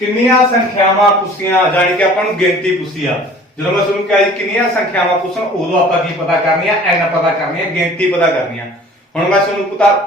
ਕਿੰਨੀਆਂ ਸੰਖਿਆਵਾਂ ਪੁੱਛੀਆਂ, ਜਾਨੀ ਕਿ ਆਪਾਂ ਨੂੰ ਗਿਣਤੀ ਪੁੱਛੀ ਆ। ਜਦੋਂ ਮੈਂ ਤੁਹਾਨੂੰ ਕਿਹਾ ਕਿੰਨੀਆਂ ਸੰਖਿਆਵਾਂ ਪੁੱਛਣ, ਉਦੋਂ ਆਪਾਂ ਕੀ ਪਤਾ ਕਰਨੀ ਆ, n ਪਤਾ ਕਰਨੀ ਆ, ਗਿਣਤੀ ਪਤਾ ਕਰਨੀ ਆ। ਹੁਣ ਮੈਂ ਤੁਹਾਨੂੰ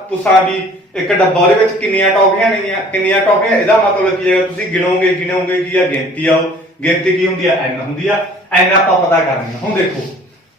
ਪੁੱਛਾਂ ਵੀ ਇੱਕ ਡੱਬਾ ਉਹਦੇ ਵਿੱਚ ਕਿੰਨੀਆਂ ਟੌਫੀਆਂ ਨੇਗੀਆਂ, ਕਿੰਨੀਆਂ ਟੌਫੀਆਂ, ਇਹਦਾ ਮਤਲਬ ਕੀ ਹੈ ਤੁਸੀਂ ਗਿਣੋਗੇ ਕੀ ਆ ਗਿਣਤੀ ਆ। ਉਹ ਗਿਣਤੀ ਕੀ ਹੁੰਦੀ ਆ n ਹੁੰਦੀ ਆ, n ਆਪਾਂ ਪਤਾ ਕਰਨੀ ਆ। ਹੁਣ ਦੇਖੋ,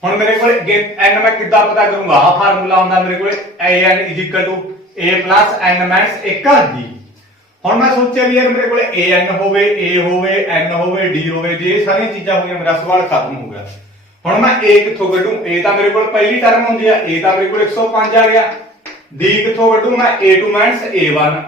ਹੁਣ ਮੇਰੇ ਕੋਲ n ਮੈਂ ਕਿੱਦਾਂ ਪਤਾ ਕਰੂੰਗਾ, ਆਹ ਫਾਰਮੂਲਾ ਹੁੰਦਾ ਮੇਰੇ ਕੋਲ an a plus n minus 1 d। ਹੁਣ ਮੈਂ ਸੋਚਿਆ ਵੀ ਯਾਰ ਮੇਰੇ ਕੋਲ an ਹੋਵੇ, a ਹੋਵੇ, n ਹੋਵੇ, d ਹੋਵੇ, ਜੇ ਇਹ ਸਾਰੀਆਂ ਚੀਜ਼ਾਂ ਹੋਈਆਂ ਮੇਰਾ ਸਵਾਲ ਖਤਮ ਹੋ ਗਿਆ। ਹੁਣ ਮੈਂ a ਕਿੱਥੋਂ ਕੱਢੂੰ? a ਤਾਂ ਮੇਰੇ ਕੋਲ ਪਹਿਲੀ ਟਰਮ ਹੁੰਦੀ ਆ, a ਤਾਂ ਮੇਰੇ ਕੋਲ 105 ਆ ਗਿਆ। d ਕਿੱਥੋਂ ਕੱਢੂੰ ਮੈਂ? a2 minus a1,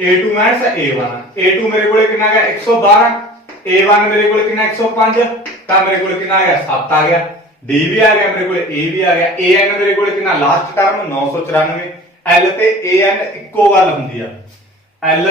a2 minus a1, a2 ਮੇਰੇ ਕੋਲ ਕਿੰਨਾ ਆ ਗਿਆ 112, a1 ਮੇਰੇ ਕੋਲ ਕਿੰਨਾ 105, ਤਾਂ ਮੇਰੇ ਕੋਲ ਕਿੰਨਾ ਆ ਗਿਆ 7 ਆ ਗਿਆ। d ਵੀ ਆ ਗਿਆ ਮੇਰੇ ਕੋਲ, a ਵੀ ਆ ਗਿਆ, an ਮੇਰੇ ਕੋਲ ਕਿੰਨਾ ਲਾਸਟ ਟਰਮ 994, l ਤੇ an ਇੱਕੋ ਗੱਲ ਹੁੰਦੀ ਆ, l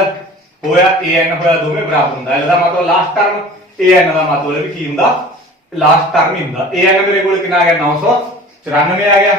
ਹੋਇਆ an ਹੋਇਆ ਦੋਵੇਂ ਬਰਾਬਰ ਹੁੰਦਾ। l ਦਾ ਮਤਲਬ ਲਾਸਟ ਟਰਮ, an ਦਾ ਮਤਲਬ ਵੀ ਕੀ ਹੁੰਦਾ ਲਾਸਟ ਟਰਮ ਹੀ ਹੁੰਦਾ। an ਮੇਰੇ ਕੋਲ ਕਿੰਨਾ ਆ ਗਿਆ 994 ਆ ਗਿਆ।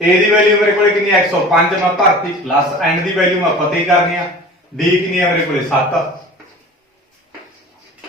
a ਦੀ ਵੈਲਿਊ ਮੇਰੇ ਕੋਲ ਕਿੰਨੀ ਆ 105 ਮੈਂ ਭਰਤੀ, ਪਲੱਸ n ਦੀ ਵੈਲਿਊ ਮੈਂ ਪਤਾ ਹੀ ਕਰਨੀ ਆ, d ਕਿੰਨੀ ਆ ਮੇਰੇ ਕੋਲ 7।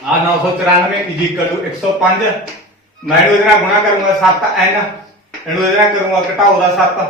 आ 994 इज इक्वल टू 105 मैं इहदे गुणा करूंगा 7n इहनूं इहदे करूंगा घटाओ दा 7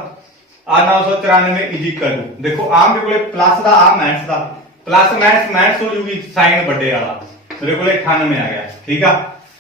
आ 994 इज इक्वल टू देखो आ मेरे कोले प्लस दा आ माइनस दा प्लस माइनस हो जूगी साइन बड़े वाला मेरे कोले 98 आ गया ठीक है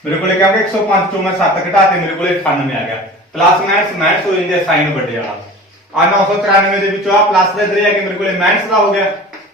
मेरे कोले क्योंकि 105 चों मैं 7 घटाते मेरे कोले 98 आ गया प्लस माइनस हो जांदे साइन बड़े वाला आ 994 दे विचों आ प्लस दे इधर आके मेरे कोले माइनस दा हो गया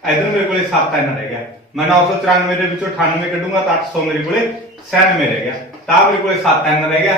इधर मेरे कोले 7n रह गया मैं 994 ਦੇ ਵਿੱਚੋਂ 98 ਕੱਢੂੰਗਾ ਤਾਂ 800 ਮੇਰੇ ਕੋਲੇ 96 ਰਹਿ ਗਿਆ ਤਾਂ ਮੇਰੇ ਕੋਲੇ 7n ਰਹਿ ਗਿਆ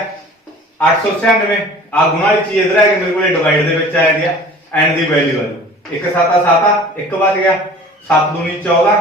896 ਆ ਗੁਣਾ ਵਾਲੀ ਚੀਜ਼ ਇਧਰ ਆ ਕੇ ਮੇਰੇ ਕੋਲੇ ਡਿਵਾਈਡ ਦੇ ਵਿੱਚ ਆ ਗਿਆ n ਦੀ ਵੈਲਿਊ ਆ 1 7 7 1 ਬਚ ਗਿਆ 7 2 14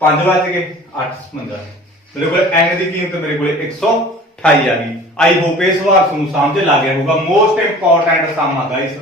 5 ਬਚ ਗਏ 8 55 ਮੇਰੇ ਕੋਲੇ n ਦੀ ਕੀਮਤ ਮੇਰੇ ਕੋਲੇ 128 ਆ ਗਈ ਆਈ ਹੋਪ ਇਹ ਸਵਾਲ ਤੁਹਾਨੂੰ ਸਮਝ ਲੱਗ ਗਿਆ ਹੋਊਗਾ ਮੋਸਟ ਇੰਪੋਰਟੈਂਟ ਸਮ ਆ ਗਾਇਸ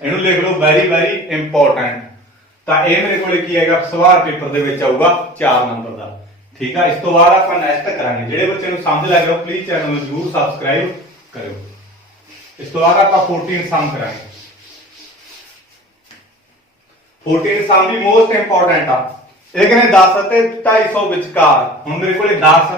ਇਹਨੂੰ ਲਿਖ ਲਓ ਵੈਰੀ ਵੈਰੀ ਇੰਪੋਰਟੈਂਟ ਤਾਂ ਇਹ ਮੇਰੇ ਕੋਲੇ ਕੀ ਹੈਗਾ ਸਵਾਲ ਪੇਪਰ ਦੇ ਵਿੱਚ ਆਊਗਾ 4 ਨੰਬਰ ਦਾ ਠੀਕ ਆ ਇਸ ਤੋਂ ਬਾਅਦ ਆਪਾਂ ਨੈਕਸਟ ਕਰਾਂਗੇ ਜਿਹੜੇ ਬੱਚੇ ਨੂੰ ਸਮਝ ਲੱਗ ਰਿਹਾ ਪਲੀਜ਼ ਚੈਨਲ ਨੂੰ ਜਰੂਰ ਸਬਸਕ੍ਰਾਈਬ ਕਰਿਓ ਇਸ ਤੋਂ ਬਾਅਦ ਆਪਾਂ 14 ਸਮ ਕਰਾਂਗੇ 14 ਸਮ ਵੀ ਮੋਸਟ ਇੰਪੋਰਟੈਂਟ ਆ ਇਹ ਕਹਿੰਦੇ 10 ਤੇ 250 ਵਿਚਕਾਰ ਹੁਣ ਮੇਰੇ ਕੋਲੇ 10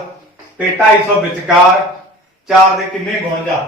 ਤੇ 250 ਵਿਚਕਾਰ 4 ਦੇ ਕਿੰਨੇ ਗੁਣ ਜਾ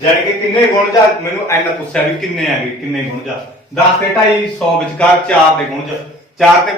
ਜਾਨੀ ਕਿ ਕਿੰਨੇ ਗੁਣ ਜਾ ਮੈਨੂੰ n ਪੁੱਛਿਆ ਵੀ ਕਿੰਨੇ ਆ ਗਏ ਕਿੰਨੇ ਗੁਣ ਜਾ 10 ਤੇ 250 ਵਿਚਕਾਰ 4 ਦੇ ਗੁਣ ਚ 4 ਤੇ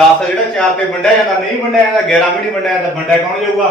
10 ਜਿਹੜਾ 4 ਤੇ ਵੰਡਿਆ ਜਾਂਦਾ ਨਹੀਂ ਵੰਡਿਆ ਜਾਂਦਾ 11 ਵੀ ਨਹੀਂ ਵੰਡਿਆ ਜਾਂਦਾ ਵੰਡਿਆ ਕੌਣ ਜਾਊਗਾ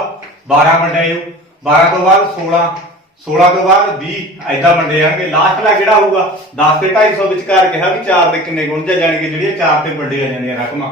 12 ਵੰਡਿਆ ਜਾਊ 12 ਤੋਂ ਬਾਅਦ 16 16 ਤੋਂ ਬਾਅਦ 20 ਐਦਾਂ ਵੰਡੇ ਜਾਣਗੇ ਲਾਸਟ ਦਾ ਜਿਹੜਾ ਹੋਊਗਾ 10 ਤੇ 250 ਵਿਚਕਾਰ ਕਿਹਾ ਵੀ 4 ਦੇ ਕਿੰਨੇ ਗੁਣ ਚ ਜਾਣੀ ਕਿ ਜਿਹੜੀਆਂ 4 ਤੇ ਵੰਡੇ ਜਾਂਦੀਆਂ ਰਕਮਾਂ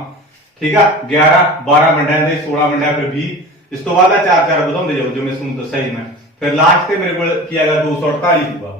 ਠੀਕ ਆ 11 12 ਵੰਡਿਆ ਜਾਂਦੇ 16 ਵੰਡਿਆ ਫਿਰ 20 ਇਸ ਤੋਂ ਬਾਅਦ ਆ 4 ਵਧਾਉਂਦੇ ਜਾਓ ਜਿਵੇਂ ਤੁਹਾਨੂੰ ਦੱਸਿਆ ਹੀ ਮੈਂ ਫਿਰ ਲਾਸਟ ਤੇ ਮੇਰੇ ਕੋਲ ਕੀ ਆਏਗਾ 248 ਹੋਊਗਾ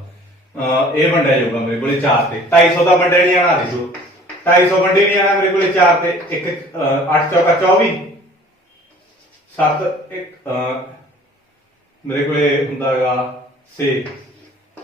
ਇਹ ਵੰਡਿਆ ਜਾਊਗਾ ਮੇਰੇ ਕੋਲੇ 4 ਤੇ 250 ਦਾ ਵੰਡਿਆ ਨਹੀਂ ਆਣਾ ਦੇਖੋ 250 ਵੰਡੇ ਨਹੀਂ ਆਣਾ ਮੇਰੇ ਕੋਲੇ 4 ਤੇ 1 8 ਚੌਕਾ 24 7 1 ਮੇਰੇ ਕੋਲੇ ਹੁੰਦਾ ਹੈਗਾ 6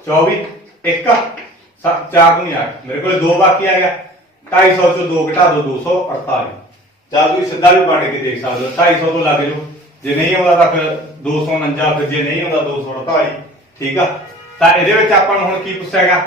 24 1 4 ਨੂੰ 8 ਮੇਰੇ ਕੋਲੇ 2 ਬਾਕੀ ਆ ਗਿਆ 250 ਚੋਂ 2 ਘਟਾ ਦੋ 248 ਜਾਂ ਤੁਸੀਂ ਸਿੱਧਾ ਵੀ ਵੰਡ ਕੇ ਦੇਖ ਸਕਦੇ ਹੋ 250 ਤੋਂ ਲੱਗ ਜਾਓ ਜੇ ਨਹੀਂ ਆਉਂਦਾ ਤਾਂ ਫਿਰ 249 ਫਿਰ ਜੇ ਨਹੀਂ ਆਉਂਦਾ 248 ਠੀਕ ਆ ਤਾਂ ਇਹਦੇ ਵਿੱਚ ਆਪਾਂ ਨੂੰ ਹੁਣ ਕੀ ਪੁੱਛਿਆਗਾ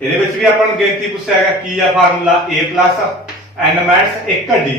ਇਹਦੇ ਵਿੱਚ ਵੀ ਆਪਾਂ ਨੂੰ ਗਿਣਤੀ ਪੁੱਛਿਆਗਾ ਕੀ ਆ formula a n - 1d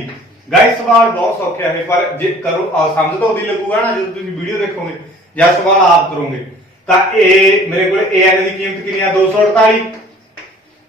guys ਸਵਾਲ ਬਹੁਤ ਸੌਖਾ ਹੈ ਪਰ ਜੇ ਕਰੋ ਸਮਝ ਤਾਂ ਉਹਦੀ ਲੱਗੂਗਾ ਨਾ ਜਦੋਂ ਤੁਸੀਂ ਵੀਡੀਓ ਦੇਖੋਗੇ ਜਾਂ ਸਵਾਲ ਆਪ ਕਰੋਗੇ ਤਾਂ ਇਹ ਮੇਰੇ ਕੋਲ an ਦੀ ਕੀਮਤ ਕਿੰਨੀ ਆ 248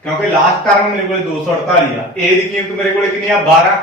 ਕਿਉਂਕਿ ਲਾਸਟ ਟਰਮ ਮੇਰੇ ਕੋਲ 248 ਆ a ਦੀ ਕੀਮਤ ਮੇਰੇ ਕੋਲ ਕਿੰਨੀ ਆ 12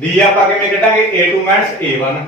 d ਆਪਾਂ ਕਿਵੇਂ ਕੱਢਾਂਗੇ a2 - a1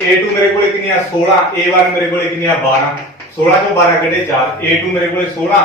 a2 ਮੇਰੇ ਕੋਲ ਕਿੰਨੀ ਆ 16 a1 ਮੇਰੇ ਕੋਲ ਕਿੰਨੀ ਆ 12 16 ਚੋਂ 12 ਕੱਢੇ 4 a2 ਮੇਰੇ ਕੋਲੇ 16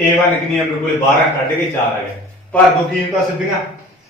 a1 ਕਿੰਨੀ ਆ ਮੇਰੇ ਕੋਲੇ 12 ਕੱਢ ਕੇ 4 ਆ ਗਿਆ ਪਰ ਦੋ ਕੀਮਤਾਂ ਸਿੱਧੀਆਂ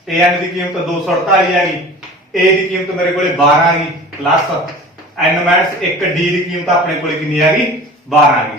an ਦੀ ਕੀਮਤ 248 ਆ ਗਈ a ਦੀ ਕੀਮਤ ਮੇਰੇ ਕੋਲੇ 12 ਆ ਗਈ ਪਲੱਸ n - 1d ਦੀ ਕੀਮਤ ਆਪਣੇ ਕੋਲੇ ਕਿੰਨੀ ਆ ਗਈ 12 ਆ ਗਈ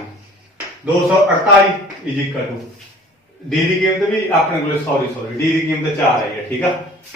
248 ਇਜ਼ ਇਕੁਅਲ ਟੂ d ਦੀ ਕੀਮਤ ਵੀ ਆਪਣੇ ਕੋਲੇ ਸੌਰੀ d ਦੀ ਕੀਮਤ 4 ਆਈ ਹੈ ਠੀਕ ਆ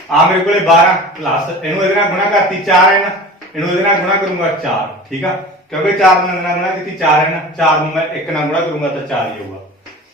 ਆ ਮੇਰੇ ਕੋਲੇ 12 ਪਲੱਸ ਇਹਨੂੰ ਇਹਦੇ ਨਾਲ ਗੁਣਾ ਕਰਤੀ 4n ਇਹਨੂੰ ਇਹਦੇ ਨਾਲ ਗੁਣਾ ਕਰੂੰਗਾ 4 ਠੀਕ ਆ ਕਿਉਂਕਿ 4 ਨਾਲ ਗੁਣਾ ਕੀਤੀ 4n 4 ਨੂੰ ਮੈਂ 1 ਨਾਲ ਗੁਣਾ ਕਰੂੰਗਾ ਤਾਂ 4 ਹੀ ਹੋਊਗਾ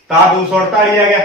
ਤਾਂ 248 ਆ ਗਿਆ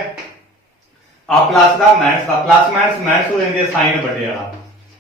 ਆ ਪਲੱਸ ਦਾ ਮਾਈਨਸ ਹੋ ਜਾਂਦੀ ਹੈ ਸਾਈਨ ਵੱਡੇ ਵਾਲਾ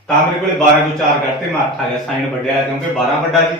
ਤਾਂ ਮੇਰੇ ਕੋਲੇ 12 ਤੋਂ 4 ਕੱਢਤੇ ਮੈਂ 8 ਆ ਗਿਆ ਸਾਈਨ ਵੱਡੇ ਵਾਲਾ ਕਿਉਂਕਿ 12 ਵੱਡਾ ਜੀ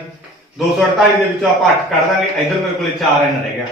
248 ਦੇ ਵਿੱਚੋਂ ਆਪਾਂ 8 ਕੱਢ ਦਾਂਗੇ ਇਧਰ ਮੇਰੇ ਕੋਲੇ 4n ਰਹਿ ਗਿਆ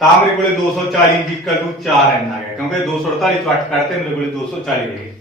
ਤਾਂ ਮੇਰੇ ਕੋਲੇ 240 ਇਕੁਅਲ ਟੂ 4n ਆ ਗਿਆ ਕਿਉਂਕਿ 248 ਚੋਂ 8 ਕੱਢਤੇ ਮੇਰੇ ਕੋਲੇ 240 ਰਹਿ ਗਏ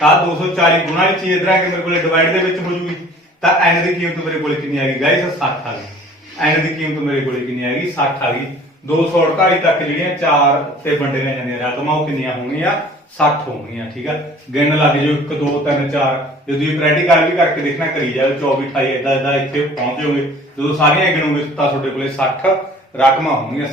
ਤਾਂ 240 ਗੁਣਾ ਵਾਲੀ ਚੀਜ਼ ਇਧਰ ਆ ਕੇ ਮੇਰੇ ਕੋਲੇ ਡਿਵਾਈਡ ਦੇ ਵਿੱਚ ਹੋ ਜੂਗੀ ਤਾਂ n ਦੀ ਕੀਮਤ ਮੇਰੇ ਕੋਲੇ ਕਿੰਨੀ ਆ ਗਈ ਗਾਇਸ 60 ਆ ਗਈ n ਦੀ ਕੀਮਤ ਮੇਰੇ ਕੋਲੇ ਕਿੰਨੀ ਆ ਗਈ 60 ਆ ਗਈ 248 ਤੱਕ ਜਿਹੜੀਆਂ 4 ਤੇ ਵੰਡੀਆਂ ਜਾਂਦੀਆਂ ਰਕਮਾਂ ਉਹ ਕਿੰਨੀਆਂ ਹੋਣੀਆਂ 60 ਹੋਣਗੀਆਂ ਠੀਕ ਆ ਗਿਣ ਲੱਗ ਜਾਓ 1 2 3 4 ਜੇ ਤੁਸੀਂ ਪ੍ਰੈਕਟੀਕਲ ਵੀ ਕਰਕੇ ਦੇਖਣਾ ਕਰੀ ਜਾਓ 24 28 ਇਦਾਂ ਇੱਥੇ ਪਹੁੰਚ ਜਾਓਗੇ ਜਦੋਂ ਸਾਰੀਆਂ ਗਿਣੋਗੇ ਤਾਂ ਤੁਹਾਡੇ ਕੋਲੇ 60 ਰਕਮਾਂ ਹੋਣਗੀਆਂ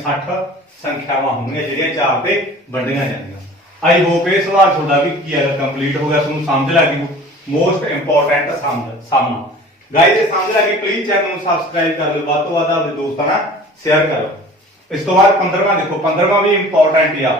60 ਸੰਖਿਆਵਾਂ ਹੋਣਗੀਆਂ ਜਿਹੜੀਆਂ 4 ਤੇ ਵੰਡੀਆਂ ਜਾਂਦੀਆਂ ਆਈ ਹੋਪ ਇਹ ਸਵਾਲ ਤੁਹਾਡਾ ਵੀ ਕੀ ਹੈਗਾ ਕੰਪਲੀਟ ਹੋ ਗਿਆ ਤੁਹਾਨੂੰ ਸਮਝ ਲੱਗ ਗਈ ਮੋਸਟ ਇੰਪੋਰਟੈਂਟ ਸਮ ਗਾਇਸ ਇਹ ਸਮਝ ਲੱਗੀ ਪਲੀਜ਼ ਚੈਨਲ ਨੂੰ ਸਬਸਕ੍ਰਾਈਬ ਕਰ ਲਓ ਵੱਧ ਤੋਂ ਵੱਧ ਆਪਣੇ ਦੋਸਤਾਂ ਨਾਲ ਸ਼ੇਅਰ ਕਰੋ ਇਸ ਤੋਂ ਬਾਅਦ 15ਵਾਂ ਦੇਖੋ 15ਵਾਂ ਵੀ ਇੰਪੋਰਟੈਂਟ ਆ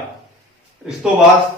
ਇਸ ਤੋਂ ਬਾਅਦ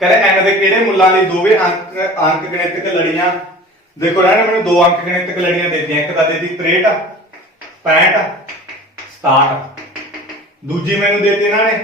ਕਹਿੰਦੇ n ਦੇ ਕਿਹੜੇ ਮੁੱਲਾਂ ਲਈ ਦੋਵੇਂ ਅੰਕ ਗਣਿਤਕ ਲੜੀਆਂ ਦੇਖੋ ਇਹਨਾਂ ਨੇ ਮੈਨੂੰ ਦੋ ਅੰਕ ਗਣਿਤਕ ਲੜੀਆਂ ਦੇ ਦਿੱਤੀਆਂ ਇੱਕ ਤਾਂ ਦੇ ਦਿੱਤੀ 63 65 67 ਦੂਜੀ ਮੈਨੂੰ ਦੇ ਦਿੱਤੀ ਇਹਨਾਂ ਨੇ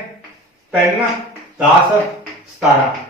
3 10 17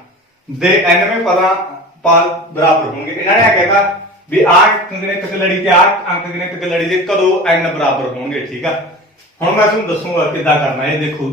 ਦੇ nਵੇਂ ਪਦਾਂ ਬਰਾਬਰ ਹੋਣਗੇ ਇਹਨਾਂ ਨੇ ਕਹੇਗਾ ਵੀ ਆ ਅੰਕ ਗਣਿਤਕ ਲੜੀ ਤੇ ਆ ਅੰਕ ਗਣਿਤਕ ਲੜੀ ਦੇ ਕਦੋਂ n ਬਰਾਬਰ ਹੋਣਗੇ ਠੀਕ ਆ ਹੁਣ ਮੈਂ ਤੁਹਾਨੂੰ ਦੱਸੂਗਾ ਕਿੱਦਾਂ ਕਰਨਾ ਇਹ ਦੇਖੋ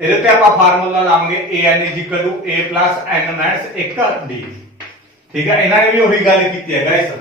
ਇਹਦੇ ਤੇ ਆਪਾਂ ਫਾਰਮੂਲਾ ਲਾਵਾਂਗੇ an a n - 1d ठीक है। इन्होंने भी वही गल की है गाइस,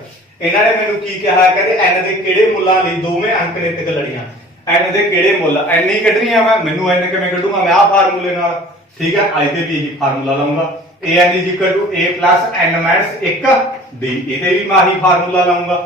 इन्होंने मैनू की कहा कहते एन दे किहड़े मुल्लां लई दोवें अंकगणित लड़ियां, एन दे किहड़े मुੱਲ एन ही कढनी है, मैं मैनू एन किवें कढूंगा, मैं आ फार्मूले नाल। ठीक है, अज दे भी यही फार्मूला लाऊंगा, A N is equal to A plus N minus 1 D, इहदे भी मैं आही फार्मूला लाऊंगा।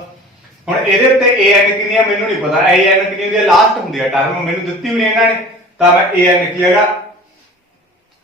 हुण इहदे उत्ते ए एन कितनी है मैनू नहीं पता, ए एन कितनी हुंदी है लास्ट हुंदी है टर्म, मैनू दित्ती होनी इन्हां ने, तां मैं ए एन की हैगा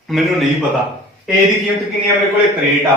मैनू नहीं पता। ए दी कीमत कितनी है मेरे कोले 63 आ,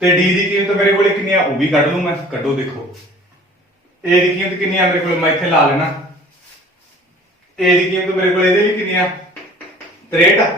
ते डी दी कीमत मेरे कोले कितनी है वो भी कढ लूं मैं, कढो देखो ए दी कीमत कितनी है मेरे कोले, मैं इत्थे ला लेना ए दी कीमत मेरे कोले इहदे भी कितनी है 63,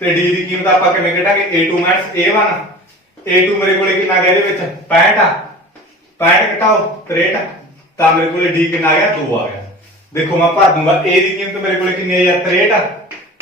ते डी दी कीमत आपां किवें कढांगे a2 माइनस a1, a2 मेरे कोले कितना आ गया इहदे विच 65 आ, 65 घटाओ 63 तां मेरे कोले डी कितना आ गया 2 आ गया। देखो मैं भर दूंगा, ए दी कीमत मेरे कोले कितनी है 63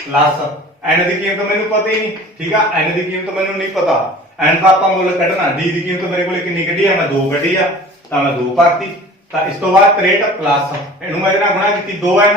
प्लस एन दी कीमत मैनू पता ही नहीं। ठीक है, एन दी कीमत मैनू नहीं पता, एन का आपां मुੱਲ कढना, डी दी कीमत मेरे कोले कितनी कढी है मैं 2 कढी आ, तां मैं 2 भरती। तां इस तो बाद 63 प्लस इहनू मैं इहदे नाल गुणा कीती 2 एन,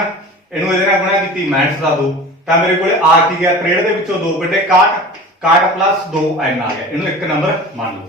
इहनू इहदे नाल गुणा कीती माइनस दा 2, तां मेरे कोले आ की गया 63 दे विचों 2 कढे 61, 61 प्लस 2 एन आ गया, इहनू एक नंबर मान लो।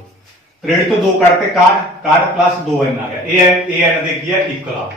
63 तो 2 कटते 61, 61 प्लस 2 एन आ गया, ए एन दे की है इक्वल आ,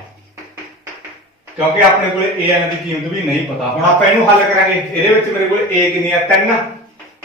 क्योंकि अपने को ए एन की कीमत भी नहीं पता। हुण आपां इहनू हल करांगे, इहदे विच मेरे को ए कितनी है 3,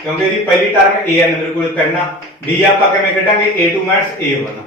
क्योंकि इहदी पहली टर्म ए एन मेरे को 3 आ, डी आपां किवें कढांगे a2 माइनस a1,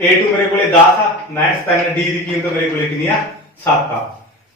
a2 मेरे को 10 आ माइनस 3, डी दी कीमत मेरे को कितनी आ 7 आ,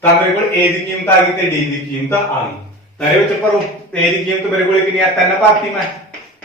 तां मेरे को ए दी कीमत आ गई ते डी दी कीमत आ गई। तां इहदे विच भरो, ए दी कीमत मेरे को कितनी आ 3 भरती मैं,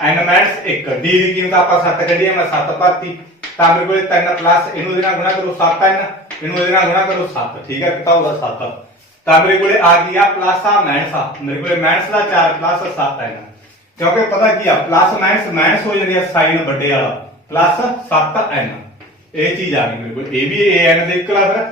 n माइनस 1, डी दी कीमत आपां 7 कढी मैं 7 भरती, तां मेरे को 3 प्लस इहनू इहदे नाल गुणा करो 7n, इहनू इहदे नाल गुणा करो 7। ठीक है, कितना होगा 7, तां मेरे को आ गया प्लस आ माइनस आ, मेरे को माइनस दा 4 प्लस 7n, क्योंकि पता की आ प्लस माइनस माइनस हो जाती है साइन बड़े वाला प्लस 7n, ये चीज आ गई मेरे को, ए भी ए एन दे इक्वल आ, फिर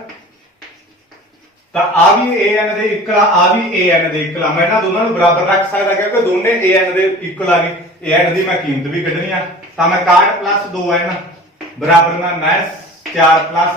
तां आ भी ए एन दे इक्वल आ भी ए एन दे इक्वल आ, मैं इन्हां दोनों नूं बराबर रख सकदा क्योंकि दोने ए एन दे इक्वल आ गए, ए एन दी मैं कीमत भी कढनी आ, तां मैं 61 प्लस 2n बराबर में माइनस 4 प्लस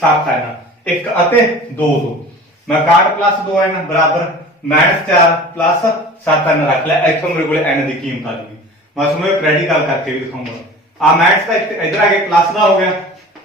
7n, 1 ਅਤੇ 2 2, मैं 61 प्लस 2n बराबर माइनस 4 प्लस 7n रख लिया, इत्थों मेरे को n की कीमत आ गई। मैं तुम्हें प्रैक्टिकल करके भी दिखाऊंगा, आ माइनस का इधर आके प्लस का हो गया,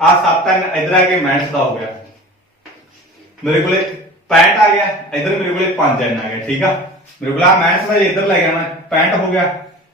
आ 7n इधर आके माइनस का हो गया, मेरे को 65 आ गया, इधर मेरे को 5n आ गया। ठीक है, मेरे को माइनस का इधर ले गया मैं 65 हो गया,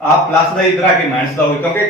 आ प्लस का इधर आके माइनस का हो गया, क्योंकि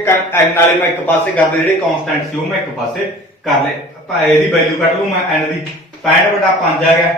n वाले मैं एक पासे कर दे, जेडे कांस्टेंट सी वो मैं एक पासे कर ले, ਇਹਦੀ वैल्यू ਕੱਢ ਲੂ मैं n ਦੀ 65 बटा 5 आ गया,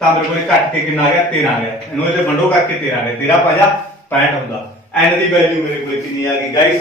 ਤਾਂ ਮੇਰੇ ਕੋਲ ਘੱਟ ਕੇ ਕਿੰਨਾ ਆ ਗਿਆ 13 ਆ ਗਿਆ, ਇਹਨੂੰ ਇਹਦੇ ਵੰਡੋ ਕਰਕੇ 13 ਆ ਗਿਆ, 13 5 65 ਹੁੰਦਾ। n ਦੀ ਵੈल्यू ਮੇਰੇ ਕੋਲ ਕਿੰਨੀ ਆ ਗਈ ਗਾਇਸ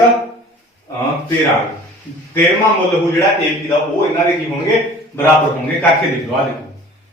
13 ਆ ਗਈ। 13ਵਾਂ ਮੁੱਲ ਹੋ ਜਿਹੜਾ ap ਦਾ ਉਹ ਇਹਨਾਂ ਦੇ ਕੀ ਹੋਣਗੇ ਬਰਾਬਰ ਹੋਣਗੇ, ਕਰਕੇ ਦੇਖ ਲਓ ਆ ਦੇਖੋ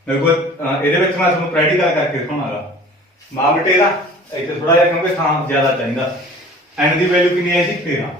ਮੇਰੇ ਕੋਲ ਇਹਦੇ ਵਿੱਚ ਮੈਂ ਤੁਹਾਨੂੰ ਪ੍ਰੈਕਟੀਕਲ ਕਰਕੇ ਦਿਖਾਉਣਾਗਾ। ਮਾਮਟੇ ਦਾ ਇੱਥੇ ਥੋੜਾ ਜਿਹਾ ਕਿਉਂਕਿ ਥਾਂ ਜ਼ਿਆਦਾ ਚਾਹੀਦਾ। n ਦੀ ਵੈल्यू ਕਿੰਨੀ ਆਈ ਸੀ 13,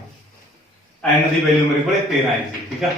n ਦੀ ਵੈल्यू ਮੇਰੇ ਕੋਲ 13 ਆਈ ਸੀ। ਠੀਕ ਆ,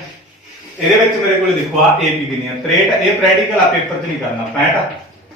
ਇਹਦੇ ਵਿੱਚ ਮੇਰੇ ਕੋਲ ਦੇਖੋ ਆ ap ਕਿੰਨੀ ਆ 63, ਇਹ ਪ੍ਰੈਕਟੀਕਲ ਆ ਪੇਪਰ 'ਚ ਨਹੀਂ ਕਰਨਾ। 65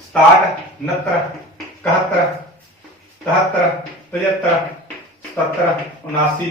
67 69 71 73 75 77 79,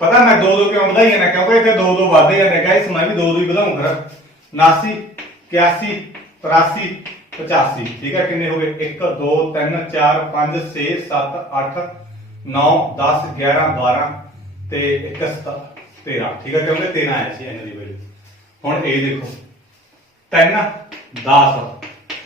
ਪਤਾ ਮੈਂ ਦੋ ਦੋ ਕਿਉਂ ਵਧਾਈ ਜਾਂਦਾ ਕਿਉਂਕਿ ਇੱਥੇ ਦੋ ਦੋ ਵਧਦੇ ਜਾਂਦੇ ਗਾਇਸ, ਮੈਂ ਵੀ ਦੋ ਦੋ ਹੀ ਵਧਾਉਂ ਫਿਰ 79 81 83 85। ठीक है, कितने हो गए 1 2 3 4 5 6 7 8 9 10 11 12 ਤੇ 1 13। ठीक है, क्योंकि 13 आया ਸੀ ਇਹਨਾਂ ਦੀ ਵੈਲਿਊ। ਹੁਣ ਇਹ ਦੇਖੋ 3 10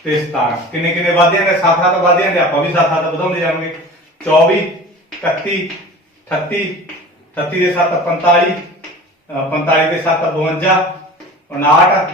ਤੇ 17 ਕਿੰਨੇ ਕਿੰਨੇ ਵਧਦੇ ਜਾਂਦੇ, 7 ਵਧਦੇ ਜਾਂਦੇ, ਆਪਾਂ ਵੀ 7 ਵਧਾਉਂਦੇ ਜਾਵਾਂਗੇ। 24 31 38 38 ਦੇ 7 45 45 ਦੇ 7 52 59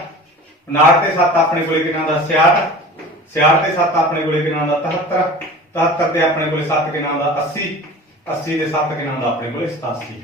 59 ਤੇ 7 ਆਪਣੇ ਕੋਲੇ ਕਿੰਨਾ ਦਾ 66 66 ਤੇ 7 ਆਪਣੇ ਕੋਲੇ ਕਿੰਨਾ ਦਾ 73 73 ਤੇ ਆਪਣੇ ਕੋਲੇ 7 ਕਿੰਨਾ ਦਾ 80 80 ਦੇ 7 ਕਿੰਨਾ ਦਾ ਆਪਣੇ ਕੋਲੇ 87।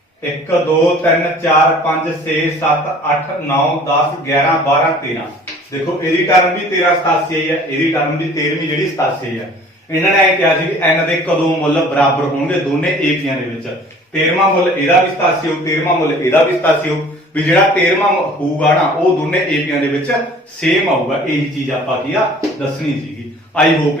1 2 3 4 5 6 7 8 9 10 11 12 13। ਦੇਖੋ ਇਹਦੀ ਟਰਮ ਵੀ 13 87 ਆਈ ਹੈ, ਇਹਦੀ ਟਰਮ ਵੀ 13ਵੀਂ ਜਿਹੜੀ 87 ਆਈ ਹੈ। ਇਹਨਾਂ ਨੇ ਇਹ ਕਿਹਾ ਸੀ ਵੀ n ਦੇ ਕਦੋਂ ਮੁੱਲ ਬਰਾਬਰ ਹੋਣਗੇ ਦੋਨੇ ਏਪੀਆਂ ਦੇ ਵਿੱਚ। 13ਵਾਂ ਮੁੱਲ ਇਹਦਾ ਵੀ 87 ਹੋਊ, 13ਵਾਂ ਮੁੱਲ ਇਹਦਾ ਵੀ 87 ਹੋਊ, ਵੀ ਜਿਹੜਾ 13ਵਾਂ ਹੋਊਗਾ ਨਾ ਉਹ ਦੋਨੇ ਏਪੀਆਂ ਦੇ ਵਿੱਚ ਸੇਮ ਆਊਗਾ। ਇਹੀ ਚੀਜ਼ ਆਪਾਂ ਕੀ ਆ ਦੱਸਣੀ ਸੀਗੀ। ਆਈ ਹੋਪ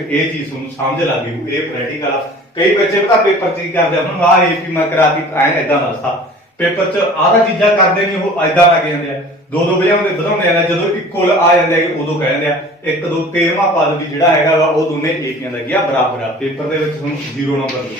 ਇਹ ਚੀਜ਼ ਤੁਹਾਨੂੰ ਸਮਝ ਲੱਗ ਗਈ। ਇਹ ਪ੍ਰੈਕਟੀਕਲ ਆ। ਕਈ ਬੱਚੇ ਪਤਾ ਪੇਪਰ 'ਚ ਕੀ ਕਰਦੇ ਉਹਨਾਂ ਨੂੰ ਆਹ ਏਪੀ ਮੈਂ ਕਰਾਤੀ ਐ ਏਦਾਂ ਦੱਸਦਾ, ਪੇਪਰ 'ਚ ਆਹ ਚੀਜ਼ਾਂ ਕਰਦੇ ਨਹੀਂ, ਉਹ ਏਦਾਂ ਲੱਗ ਜਾਂਦੇ ਆ, ਦੋ ਦੋ ਵਧਾਉਂਦੇ ਆ, ਜਦੋਂ ਇਕੁਅਲ ਆ ਜਾਂਦੇ ਆ ਉਦੋਂ ਕਹਿ ਦਿੰਦੇ ਆ 1 2 13ਵਾਂ ਪਦ ਵੀ ਜਿਹੜਾ ਹੈਗਾ ਵਾ ਉਹ ਦੋਨੇ ਏਪੀਆਂ ਦਾ ਗਿਆ ਬਰਾਬਰ ਆ। ਪੇਪਰ ਦੇ ਵਿੱਚ ਤੁਹਾਨੂੰ 0 ਨੰਬਰ ਦਊ,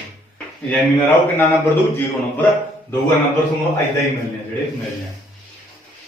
ਯਾਨੀ ਮੇਰਾ ਉਹ ਕਿੰਨਾ ਨੰਬਰ ਦਊ 0 ਨੰਬਰ ਦਊਗਾ ਨੰਬਰ ਤੁਹਾਨੂੰ ਐਦਾਂ ਹੀ ਮਿਲਨੇ ਆ ਜਿਹੜੇ ਮਿਲਨੇ ਆ।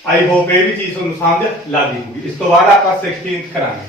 ਆਈ ਹੋਪ ਇਹ ਵੀ ਚੀਜ਼ ਤੁਹਾਨੂੰ ਸਮਝ ਲੱਗ ਗਈ ਹੋਊਗੀ। ਇਸ ਤੋਂ ਬਾਅਦ ਆਪਾਂ 16th ਕਰਾਂਗੇ।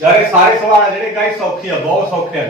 ਯਾਰ ਇਹ ਸਾਰੇ ਸਵਾਲ ਜਿਹੜੇ ਗਾਇਸ ਸੌਖੇ ਆ, ਬਹੁਤ ਸੌਖੇ ਆ।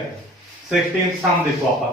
16th ਸਮ ਦੇਖੋ ਆਪਾਂ,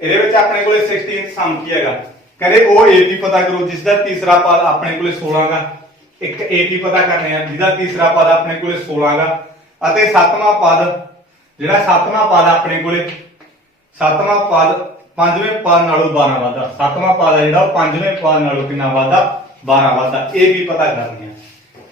ਇਹਦੇ ਵਿੱਚ ਆਪਣੇ ਕੋਲੇ 16th ਸਮ ਕੀ ਹੈਗਾ, ਕਹਿੰਦੇ ਉਹ ਏਪੀ ਪਤਾ ਕਰੋ ਜਿਸ ਦਾ ਤੀਸਰਾ ਪਦ ਆਪਣੇ ਕੋਲੇ 16 ਗਾ। ਇੱਕ ਏਪੀ ਪਤਾ ਕਰਨੇ ਆ ਜਿਹਦਾ ਤੀਸਰਾ ਪਦ ਆਪਣੇ ਕੋਲੇ 16 ਗਾ, ਅਤੇ ਸੱਤਵਾਂ ਪਦ ਜਿਹੜਾ ਸੱਤਵਾਂ ਪਦ ਆਪਣੇ ਕੋਲੇ ਸੱਤਵਾਂ ਪਦ ਪੰਜਵੇਂ ਪਦ ਨਾਲੋਂ 12 ਵੱਧਦਾ। ਸੱਤਵਾਂ ਪਦ ਆ ਜਿਹੜਾ ਉਹ ਪੰਜਵੇਂ ਪਦ ਨਾਲੋਂ ਕਿੰਨਾ ਵੱਧਦਾ, 12 ਵੱਧਦਾ। ਇਹ ਵੀ ਪਤਾ ਕਰਨੀ ਆ,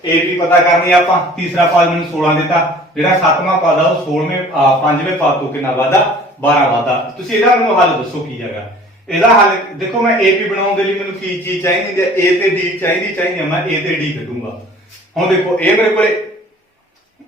ਇਹ ਵੀ ਪਤਾ ਕਰਨੀ ਆ ਆਪਾਂ। ਤੀਸਰਾ ਪਦ ਮੈਨੂੰ 16 ਦਿੱਤਾ, ਜਿਹੜਾ ਸੱਤਵਾਂ ਪਦ ਆ ਉਹ 16ਵੇਂ ਪੰਜਵੇਂ ਪਦ ਤੋਂ ਕਿੰਨਾ ਵੱਧਦਾ, 12 ਵੱਧਦਾ। ਤੁਸੀਂ ਇਹਦਾ ਮੈਨੂੰ ਹੱਲ ਦੱਸੋ ਕੀ ਹੈਗਾ ਇਹਦਾ ਹੱਲ। ਦੇਖੋ ਮੈਂ ਏਪੀ ਬਣਾਉਣ ਦੇ ਲਈ ਮੈਨੂੰ ਕੀ ਚੀਜ਼ ਚਾਹੀਦੀ ਹੈ, ਏ ਤੇ ਡੀ ਚਾਹੀਦੀ ਹੈ। ਮੈਂ ਏ ਤੇ ਡੀ ਕੱਢੂੰਗਾ। ਹੁਣ ਦੇਖੋ ਇਹ ਮੇਰੇ ਕੋਲੇ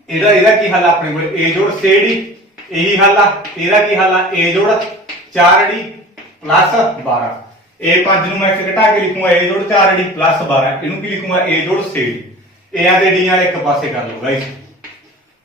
ਇਹਦਾ ਕੀ ਹੱਲ ਆਪਣੇ ਕੋਲੇ, ਏ ਜੋੜ ਸੀ ਡੀ, ਇਹੀ ਹੱਲ ਆ। ਇਹਦਾ ਕੀ ਹੱਲ ਆ, ਏ ਜੋੜ 4डी ਪਲੱਸ 12। A5 ਨੂੰ ਮੈਂ ਘਟਾ ਕੇ ਲਿਖੂੰਗਾ A ਜੋੜ 4डी ਪਲੱਸ 12। ਇਹਨੂੰ ਕੀ ਲਿਖੂੰਗਾ A ਜੋੜ CD। A ਤੇ D ਵਾਲੇ ਇੱਕ ਪਾਸੇ ਕਰ ਲਓ ਗਾਇਸ।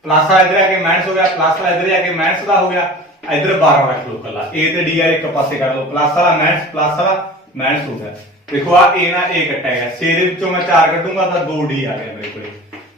ਪਲੱਸ ਆ ਇਧਰ ਆ ਕੇ ਮਾਈਨਸ ਹੋ ਗਿਆ, ਪਲੱਸ ਆ ਇਧਰ ਆ ਕੇ ਮਾਈਨਸ ਦਾ ਹੋ ਗਿਆ, ਇਧਰ 12 ਰੱਖ ਲਓ ਕੱਲਾ। A ਤੇ D ਵਾਲੇ ਇੱਕ ਪਾਸੇ ਕਰ ਲਓ, ਪਲੱਸ ਵਾਲਾ ਮਾਈਨਸ, ਪਲੱਸ ਵਾਲਾ ਮਾਈਨਸ ਹੋ ਗਿਆ। ਦੇਖੋ ਆ A ਨਾਲ A ਕੱਟਿਆ ਗਿਆ, C ਦੇ ਵਿੱਚੋਂ ਮੈਂ 4 ਕੱਢੂੰਗਾ ਤਾਂ 2D ਆ ਗਿਆ ਮੇਰੇ ਕੋਲੇ।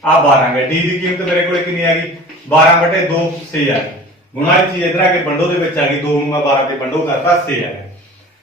ਆ 12 ਗਿਆ, D ਦੀ ਕੀਮਤ ਮੇਰੇ ਕੋਲੇ ਕਿੰਨੀ ਆ ਗਈ, 12/2 C ਆ ਗਈ। ਗੁਣਾ ਵਾਲੀ ਚੀਜ਼ ਇਧਰ ਆ ਕੇ ਵੰਡੋ ਦੇ ਵਿੱਚ ਆ ਗਈ, 2 ਨੂੰ ਮੈਂ 12 ਤੇ ਵੰਡੋ ਕਰਤਾ, C ਆ ਗਿਆ।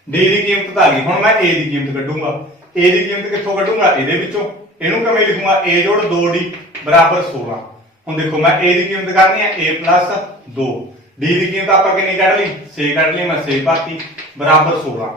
D ਦੀ ਕੀਮਤ ਤਾਂ ਆ ਗਈ। ਹੁਣ ਮੈਂ A ਦੀ ਕੀਮਤ ਕੱਢੂੰਗਾ। A ਦੀ ਕੀਮਤ ਕਿੱਥੋਂ ਕੱਢੂੰਗਾ, ਇਹਦੇ ਵਿੱਚੋਂ। ਇਹਨੂੰ ਕਿਵੇਂ ਲਿਖੂੰਗਾ, A ਜੋੜ 2D ਬਰਾਬਰ 16। ਹੁਣ ਦੇਖੋ ਮੈਂ A ਦੀ ਕੀਮਤ ਕਰਨੀ ਹੈ A ਪਲੱਸ 2। D ਦੀ ਕੀਮਤ ਆਪਾਂ ਕਿੰਨੀ ਕੱਢ ਲਈ, 6 ਕੱਢ ਲਈ, ਮੈਂ 6 ਪਾਤੀ ਬਰਾਬਰ 16।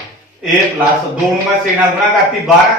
A ਪਲੱਸ 2 ਨੂੰ ਮੈਂ 6 ਨਾਲ ਗੁਣਾ ਕਰਤੀ, 12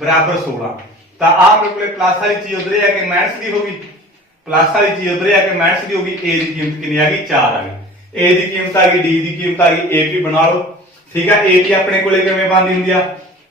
ਬਰਾਬਰ 16। ਤਾਂ ਆ ਮੇਰੇ ਕੋਲੇ ਪਲੱਸ ਵਾਲੀ ਚੀਜ਼ ਉਧਰ ਆ ਕੇ ਮਾਈਨਸ ਦੀ ਹੋ ਗਈ, ਪਲੱਸ ਵਾਲੀ ਚੀਜ਼ ਉਧਰ ਆ ਕੇ ਮਾਈਨਸ ਦੀ ਹੋ ਗਈ। A ਦੀ ਕੀਮਤ ਕਿੰਨੀ ਆ ਗਈ, 4 ਆ ਗਈ। A ਦੀ ਕੀਮਤ ਆ ਗਈ, D ਦੀ ਕੀਮਤ ਆ ਗਈ, AP ਬਣਾ ਲਓ। ਠੀਕ ਆ, AP ਆਪਣੇ ਕੋਲੇ ਕਿਵੇਂ ਬਣਦੀ ਹੁੰਦੀ ਆ,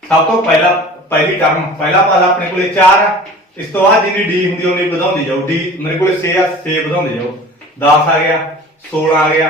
ਸਭ ਤੋਂ ਪਹਿਲੀ ਟਰਮ ਪਹਿਲਾ ਪਦ ਆਪਣੇ ਕੋਲੇ 4 ਆ। ਇਸ ਤੋਂ ਬਾਅਦ ਜਿੰਨੀ D ਹੁੰਦੀ ਉਹਨੀ ਵਧਾਉਂਦੀ ਜਾਓ। D ਮੇਰੇ ਕੋਲੇ 6 ਆ, 6 ਵਧਾਉਂਦੇ ਜਾਓ। 10 ਆ ਗਿਆ, 16 ਆ ਗਿਆ,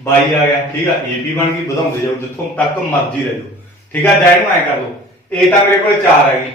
22 ਆ ਗਿਆ। ਠੀਕ ਆ, AP ਬਣ ਗਈ, ਵਧਾਉਂਦੇ ਜਾਓ ਜਿੱਥੋਂ ਤੱਕ ਮਰਜ਼ੀ ਰਹਿ ਜਾਓ। ਠੀਕ ਆ, ਜਾਇ ਨੂੰ ਐ ਕਰ ਲਓ। A ਤਾਂ ਮੇਰੇ ਕੋਲੇ 4 ਆ ਗਈ।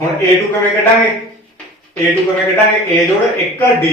ਹੁਣ A2 ਕਿਵੇਂ ਕੱਢਾਂਗੇ, A2 ਕਿਵੇਂ ਕੱਢਾਂਗੇ, A ਜੋੜ 1D।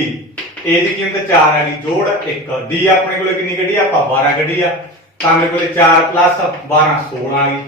A ਦੀ ਕੀਮਤ 4 ਆ ਗਈ, ਜੋੜ 1। D ਆਪਣੇ ਕੋਲੇ ਕਿੰਨੀ ਕੱਢੀ ਆ, ਆਪਾਂ 12 ਕੱਢੀ ਆ। ਤਾਂ ਮੇਰੇ ਕੋਲੇ 4 ਪਲੱਸ 12 16 ਆ ਗਈ।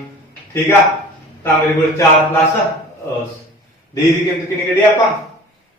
ਠੀਕ ਆ, ਤਾਂ ਮੇਰੇ ਕੋਲੇ 4 ਪਲੱਸ D ਦੀ ਕੀਮਤ ਕਿੰਨੀ ਕੱਢੀ ਆਪਾਂ,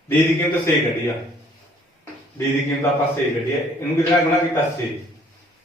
D ਦੀ ਕੀਮਤ 6 ਕੱਢੀ ਆ। D ਦੀ ਕੀਮਤ ਆਪਾਂ 6 ਕੱਢੀ ਆ। ਇਹਨੂੰ ਕਿਹਦੇ ਨਾਲ ਗੁਣਾ ਕੀਤਾ, 6,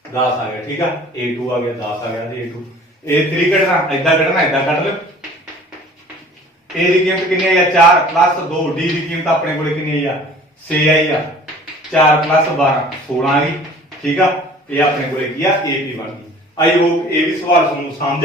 10 ਆ ਗਿਆ। ਠੀਕ ਆ, A2 ਆ ਗਿਆ, 10 ਆ ਗਿਆ ਤੇ A2। A3 ਕੱਢਣਾ, ਏਦਾਂ ਕੱਢਣਾ, ਏਦਾਂ ਕੱਢ ਲਓ। A ਦੀ ਕੀਮਤ ਕਿੰਨੀ ਆਈ ਆ, 4 ਪਲੱਸ 2। D ਦੀ ਕੀਮਤ ਆਪਣੇ ਕੋਲੇ ਕਿੰਨੀ ਆਈ ਆ, 6 ਆਈ ਆ। 4 ਪਲੱਸ 12 16 ਆ ਗਈ। ਠੀਕ ਆ, ਇਹ ਆਪਣੇ ਕੋਲੇ ਕੀ ਆ, AP ਬਣ ਗਈ। ਆਈ ਹੋਪ ਇਹ ਵੀ ਸਵਾਲ ਤੁਹਾਨੂੰ ਸਮਝ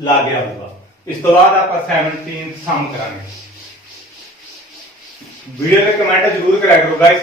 ਲੱਗ ਗਿਆ ਹੋਊਗਾ। ਇਸ ਤੋਂ ਬਾਅਦ ਆਪਾਂ 17 ਸਮ ਕਰਾਂਗੇ। ਵੀਡੀਓ ਤੇ ਕਮੈਂਟ ਜ਼ਰੂਰ ਕਰਿਆ ਕਰੋ ਗਾਇਸ,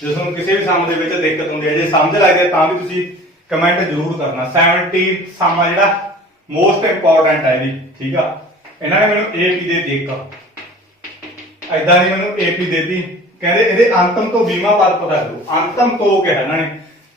ਜੇ ਤੁਹਾਨੂੰ ਕਿਸੇ ਵੀ ਸਮ ਦੇ ਵਿੱਚ ਦਿੱਕਤ ਹੁੰਦੀ ਹੈ। ਜੇ ਸਮਝ ਲੱਗ ਜਾਏ ਤਾਂ ਵੀ ਤੁਸੀਂ ਕਮੈਂਟ ਜ਼ਰੂਰ ਕਰਨਾ। 17 ਸਮ ਆ ਜਿਹੜਾ ਮੋਸਟ ਇੰਪੋਰਟੈਂਟ ਹੈ ਜੀ। ਠੀਕ ਆ, ਇਹਨਾਂ ਨੇ ਮੈਨੂੰ AP ਦੇ ਦਿੱਕ ਐਦਾਂ ਦੀ ਮੈਨੂੰ AP ਦੇਤੀ। ਕਹਿੰਦੇ ਇਹਦੇ ਅੰਤਮ ਤੋਂ 20ਵਾਂ ਪਦ ਪਤਾ ਕਰੋ। ਅੰਤਮ ਤੋਂ ਕਿਹਾ ਇਹਨਾਂ ਨੇ,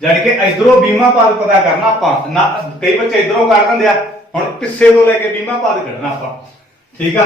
ਜਾਨੀ ਕਿ ਇਧਰੋਂ 20ਵਾਂ ਪਦ ਪਤਾ ਕਰਨਾ ਆਪਾਂ ਨਾ। ਕਈ ਬੱਚੇ ਇਧਰੋਂ ਕਰ ਦਿੰਦੇ ਆ, ਹੁਣ ਪਿੱਛੇ ਤੋਂ ਲੈ ਕੇ 20ਵਾਂ ਪਦ ਕੱਢਣਾ ਆਪਾਂ। ਠੀਕ ਆ,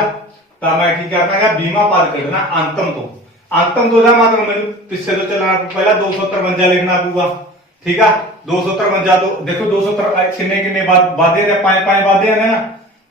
ਤਾਂ ਮੈਂ ਕੀ ਕਰਨਾ ਹੈਗਾ, 20ਵਾਂ ਪਦ ਕੱਢਣਾ ਅੰਤਮ ਤੋਂ। ਅੰਤਮ ਤੋਂ ਦਾ ਮਤਲਬ ਮੈਨੂੰ ਪਿੱਛੇ ਤੋਂ ਚੱਲਣਾ, ਪਹਿਲਾਂ 253 ਲਿਖਣਾ ਪਊਗਾ। ਠੀਕ ਆ, 253 ਤੋਂ ਦੇਖੋ 253 ਕਿੰਨੇ ਵਾਧੇ ਨੇ, 5 ਵਾਧੇ ਨੇ ਨਾ,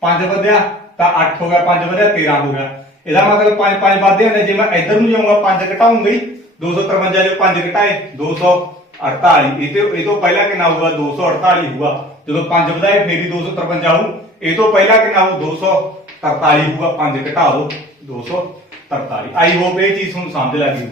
5 ਵਧਿਆ ਤਾਂ 8 ਹੋ ਗਿਆ, 5 ਵਧਿਆ 13 ਹੋ ਗਿਆ। ਇਹਦਾ ਮਤਲਬ 5 ਵਾਧੇ ਨੇ। ਜੇ ਮੈਂ ਇੱਧਰ ਨੂੰ ਜਾਊਂਗਾ 5 ਘਟਾਉਂਗਾ ਹੀ, 253 ਜੋ 5 ਘਟਾਏ 248। ਇਹ ਤੋਂ ਪਹਿਲਾਂ ਕਿੰਨਾ ਹੋਊਗਾ, 248 ਹੋਊਗਾ। ਜਦੋਂ 5 ਵਧਾਏ ਫੇਰ ਹੀ 253 ਆਊ। ਇਹ ਤੋਂ ਪਹਿਲਾਂ ਕਿੰਨਾ ਹੋਊ, 243 ਹੋਊਗਾ। 5 ਘਟਾ ਦਿਓ 243। ਆਈ ਹੋਪ ਇਹ ਚੀਜ਼ ਤੁਹਾਨੂੰ ਸਮਝ ਲੱਗ ਗਈ।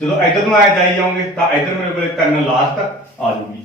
ਜਦੋਂ ਇੱਧਰ ਨੂੰ ਆਇਆ ਜਾਈ ਜਾਓਗੇ ਤਾਂ ਇੱਧਰ ਮੇਰੇ ਕੋਲ 3 ਲਾਸਟ ਆ ਜਾਊਗੀ।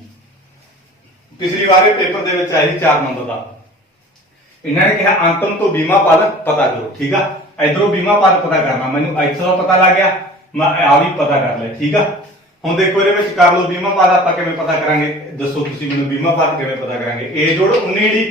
ਪਿਛਲੀ ਵਾਰ ਪੇਪਰ ਦੇ ਵਿੱਚ ਆਈ 4 ਨੰਬਰ ਦਾ। ਇਹਨਾਂ ਨੇ ਕਿਹਾ ਅੰਤਮ ਤੋਂ 20ਵਾਂ ਪਦ ਪਤਾ ਕਰੋ। ਠੀਕ ਆ, ਇਧਰੋਂ 20ਵਾਂ ਪਦ ਪਤਾ ਕਰਨਾ। ਮੈਨੂੰ ਇੱਥੋਂ ਦਾ ਪਤਾ ਲੱਗ ਗਿਆ, ਮੈਂ ਆ ਵੀ ਪਤਾ ਕਰ ਲਿਆ। ਠੀਕ ਆ, ਹੁਣ ਦੇਖੋ ਇਹਦੇ ਵਿੱਚ ਕਰ ਲਓ 20ਵਾਂ ਪਦ ਆਪਾਂ ਕਿਵੇਂ ਪਤਾ ਕਰਾਂਗੇ, ਦੱਸੋ ਤੁਸੀਂ ਮੈਨੂੰ 20ਵਾਂ ਪਦ ਕਿਵੇਂ ਪਤਾ ਕਰਾਂਗੇ। A ਜੋੜ 19D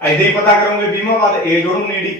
ਐਦਾਂ ਹੀ ਪਤਾ ਕਰਾਂਗੇ 20ਵਾਂ ਪਦ A ਜੋੜ 19D।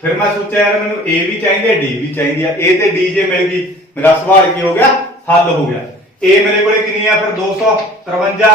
ਫਿਰ ਮੈਂ ਸੋਚਿਆ ਯਾਰ ਮੈਨੂੰ A ਵੀ ਚਾਹੀਦੀ ਹੈ, D ਵੀ ਚਾਹੀਦੀ ਆ। A ਤੇ D ਜੇ ਮਿਲ ਗਈ ਮੇਰਾ ਸਵਾਲ ਕੀ ਹੋ ਗਿਆ, ਹੱਲ ਹੋ ਗਿਆ। A ਮੇਰੇ ਕੋਲੇ ਕਿੰਨੀ ਆ ਫਿਰ 253।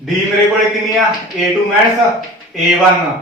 D ਮੇਰੇ ਕੋਲੇ ਕਿੰਨੀ ਆ, A2 ਮਾਈਨਸ A1।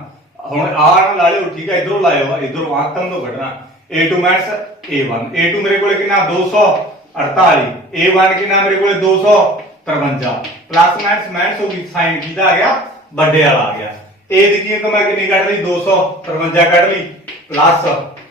ਹੁਣ ਆਹ ਲਾ ਲਿਓ। ਠੀਕ ਆ, ਇਧਰੋਂ ਲਾਇਓ, ਇਧਰੋਂ ਅੰਤਮ ਤੋਂ ਕੱਢਣਾ। A2 minus A1। A2 ਮੇਰੇ ਕੋਲੇ ਕਿੰਨਾ 248। A1 ਕਿੰਨਾ ਮੇਰੇ ਕੋਲੇ 253। ਪਲੱਸ ਮਾਈਨਸ ਮਾਈਨਸ ਹੋ ਗਈ, ਸਾਈਨ ਕਿਹਦਾ ਆ ਗਿਆ, ਵੱਡੇ ਵਾਲਾ ਆ ਗਿਆ। ए ਦੀ ਕੀਮਤ ਮੈਂ ਕਿੰਨੀ ਕੱਢ ਲਈ 253 ਕੱਢ ਲਈ ਪਲੱਸ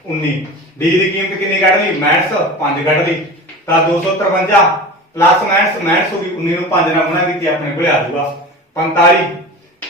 19। डी ਦੀ ਕੀਮਤ ਕਿੰਨੀ ਕੱਢ ਲਈ -5 ਕੱਢ ਲਈ ਤਾਂ 253 ਪਲੱਸ ਮਾਈਨਸ ਹੋ ਗਈ 19 ਨੂੰ 5 ਨਾਲ ਗੁਣਾ ਕੀਤੀ ਆਪਣੇ ਕੋਲੇ ਆ ਜਾਊਗਾ 45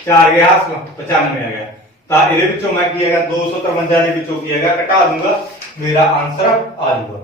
4 ਗਿਆ 95 ਆ ਗਿਆ। ਤਾਂ ਇਹਦੇ ਵਿੱਚੋਂ ਮੈਂ ਕੀ ਹੈਗਾ 253 ਦੇ ਵਿੱਚੋਂ ਕੀ ਹੈਗਾ ਘਟਾ ਦੂੰਗਾ, ਮੇਰਾ ਆਨਸਰ ਆ ਜਾਊਗਾ।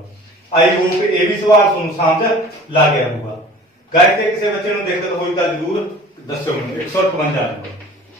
ਆਈ ਹੋਪ ਇਹ ਵੀ ਸਵਾਲ ਤੁਹਾਨੂੰ ਸਮਝ ਲੱਗ ਗਿਆ ਹੋਊਗਾ। ਗਾਇਸ ਜੇ ਕਿਸੇ ਬੱਚੇ ਨੂੰ ਦਿੱਕਤ ਹੋਈ ਤਾਂ ਜ਼ਰੂਰ ਦੱਸਿਓ ਮੈਨੂੰ। 158 ਨੰਬਰ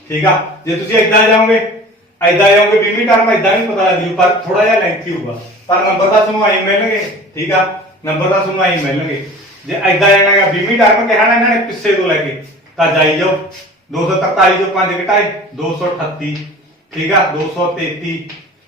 ਠੀਕ ਆ। ਜੇ ਤੁਸੀਂ ਇਦਾਂ ਜਾਓਗੇ 20ਵੀਂ ਟਰਮ ਇਦਾਂ ਵੀ ਪਤਾ ਲੱਗ ਜੂ, ਪਰ ਥੋੜਾ ਜਿਹਾ ਲੈਂਥੀ ਹੋਊਗਾ, ਪਰ ਨੰਬਰ ਤਾਂ ਤੁਹਾਨੂੰ ਆਈ ਮਿਲਣਗੇ। ਠੀਕ ਆ, ਨੰਬਰ ਤਾਂ ਤੁਹਾਨੂੰ ਆਈ ਮਿਲਣਗੇ। ਜੇ ਇਦਾਂ ਜਾਣਾਗਾ 20ਵੀਂ ਟਰਮ ਕਿਹਾ ਨਾ ਇਹਨਾਂ ਨੇ ਪਿੱਛੇ ਤੋਂ ਲੈ ਕੇ ਤਾਂ ਜਾਈ ਜਾਓ। 243 ਜੋ 5 ਘਟਾਏ 238 ਠੀਕ ਆ 233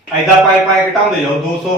ਐਦਾਂ ਪਾਏ ਘਟਾਉਂਦੇ ਜਾਓ 200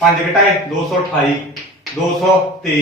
5 ਘਟਾਏ 228 223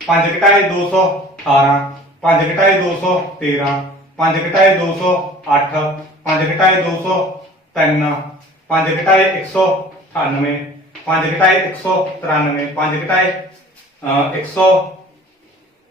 5 ਘਟਾਏ 218 5 ਘਟਾਏ 213 5 ਘਟਾਏ 208 5 ਘਟਾਏ 203 5 ਘਟਾਏ 198 5 ਘਟਾਏ 193 5 ਘਟਾਏ 100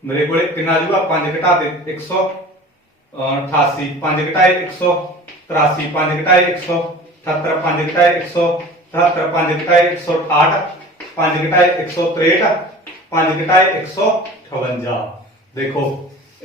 ਮੇਰੇ ਕੋਲੇ ਕਿੰਨਾ ਜੂਗਾ 5 ਘਟਾਤੇ 188 5 ਘਟਾਏ 183 5 ਘਟਾਏ 177 5 ਘਟਾਏ 177 5 ਘਟਾਏ 168 5 ਘਟਾਏ 163 5 ਘਟਾਏ 158। ਦੇਖੋ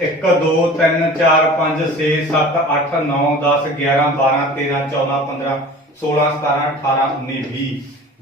1 2 3 4 5 6 7 8 9 10 11 12 13 14 15 16 17 18 19 20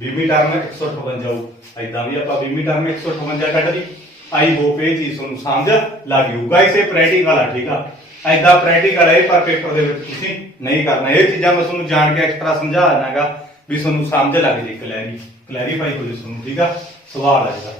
20ਵੀਂ ਟਰਮ 158 ਆਊ। ਐਦਾਂ ਵੀ ਆਪਾਂ 20ਵੀਂ ਟਰਮ 158 ਕੱਢ ਲਈ। ਆਈ ਹੋਪ ਇਹ ਚੀਜ਼ ਤੁਹਾਨੂੰ ਸਮਝ ਲੱਗ ਜੂਗਾ। ਇਸੇ ਪ੍ਰੈਕਟੀਕਲ ਆ ਠੀਕ ਆ, ਐਦਾਂ ਪ੍ਰੈਕਟੀਕਲ ਹੈ ਪਰ ਪੇਪਰ ਦੇ ਵਿੱਚ ਤੁਸੀਂ ਨਹੀਂ ਕਰਨਾ। ਇਹ ਚੀਜ਼ਾਂ ਮੈਂ ਤੁਹਾਨੂੰ ਜਾਣ ਕੇ ਐਕਸਟਰਾ ਸਮਝਾ ਦਿੰਦਾਗਾ ਵੀ ਤੁਹਾਨੂੰ ਸਮਝ ਲੱਗ ਜੇ, ਕਲੈਰੀਫਾਈ ਹੋ ਜੇ ਤੁਹਾਨੂੰ। ਠੀਕ ਆ, ਸਵਾਲ ਆ ਜਿਹੜਾ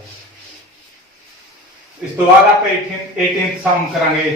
ਇਸ ਤੋਂ ਬਾਅਦ ਆਪਾਂ 18th ਸਮ ਕਰਾਂਗੇ।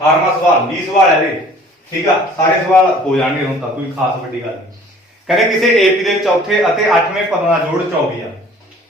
18ਵਾਂ ਸਵਾਲ 20 ਸਵਾਲ ਹੈ ਇਹਦੇ। ਠੀਕ ਆ, ਸਾਰੇ ਸਵਾਲ ਹੋ ਜਾਣਗੇ ਹੁਣ ਤੱਕ, ਕੋਈ ਖਾਸ ਵੱਡੀ ਗੱਲ ਨਹੀਂ। ਕਹਿੰਦੇ ਕਿਸੇ ਏਪੀ ਦੇ ਚੌਥੇ ਅਤੇ 8ਵੇਂ ਪਦਾਂ ਦਾ ਜੋੜ 24 ਆ।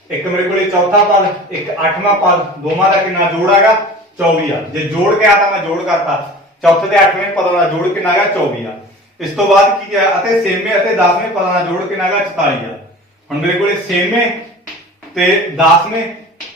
ਇੱਕ ਮੇਰੇ ਕੋਲੇ ਚੌਥਾ ਪਦ ਇੱਕ 8ਵਾਂ ਪਦ, ਦੋਵਾਂ ਦਾ ਕਿੰਨਾ ਜੋੜ ਹੈਗਾ 24 ਆ। ਜੇ ਜੋੜ ਕੇ ਆ ਤਾਂ ਮੈਂ ਜੋੜ ਕਰਤਾ। ਚੌਥੇ ਤੇ 8ਵੇਂ ਪਦਾਂ ਦਾ ਜੋੜ ਕਿੰਨਾ ਹੈਗਾ 24 ਆ। ਇਸ ਤੋਂ ਬਾਅਦ ਕੀ ਹੈ ਅਤੇ 6ਵੇਂ ਅਤੇ 10ਵੇਂ ਪਦਾਂ ਦਾ ਜੋੜ ਕਿੰਨਾ ਹੈਗਾ 44 ਆ। ਹੁਣ ਮੇਰੇ ਕੋਲੇ 6ਵੇਂ ਤੇ 10ਵੇਂ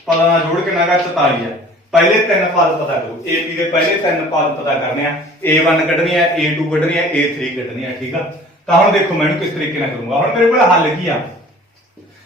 ਪਦਾਂ ਦਾ ਜੋੜ ਕਿੰਨਾ ਹੈਗਾ 44 ਆ। ਪਹਿਲੇ ਤਿੰਨ ਪਦ ਪਤਾ ਕਰੋ। ਏਪੀ ਦੇ ਪਹਿਲੇ ਤਿੰਨ ਪਦ ਪਤਾ ਕਰਨੇ ਆ। A1 ਕੱਢਣੀ ਆ, A2 ਕੱਢਣੀ ਆ, A3 ਕੱਢਣੀ ਆ। ਠੀਕ ਆ, ਤਾਂ ਹੁਣ ਦੇਖੋ ਮੈਨੂੰ ਕਿਸ ਤਰੀਕੇ ਨਾਲ ਕਰੂੰਗਾ। ਹੁਣ ਮੇਰੇ ਕੋਲ ਹੱਲ ਕੀ ਆ,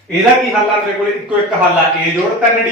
ਇਹਦਾ ਕੀ ਹੱਲ ਆ? ਮੇਰੇ ਕੋਲ ਇੱਕੋ ਇੱਕ ਹੱਲ ਆ A ਜੋੜ 3D।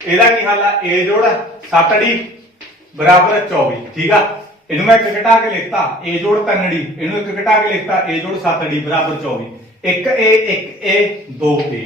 ਇਹਦਾ ਕੀ ਹੱਲ ਆ? A ਜੋੜ 7D ਬਰਾਬਰ 24। ਠੀਕ ਆ, ਇਹਨੂੰ ਮੈਂ ਇੱਕ ਘਟਾ ਕੇ ਲਿਖਤਾ A ਜੋੜ 3D, ਇਹਨੂੰ ਇੱਕ ਘਟਾ ਕੇ ਲਿਖਤਾ A ਜੋੜ 7D ਬਰਾਬਰ 24। 1A 1A 2A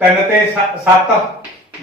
3 ਤੇ 7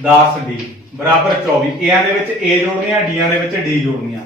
10D ਬਰਾਬਰ 24। ਏਆਂ ਦੇ ਵਿੱਚ A ਜੋੜਨੀਆਂ, ਡੀਆਂ ਦੇ ਵਿੱਚ D ਜੋੜਨੀਆਂ।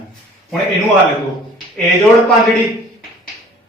ਹੁਣ ਇਹਨੂੰ ਹੱਲ ਕਰੋ। A ਜੋੜ 5D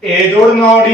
A ਜੋੜ 9D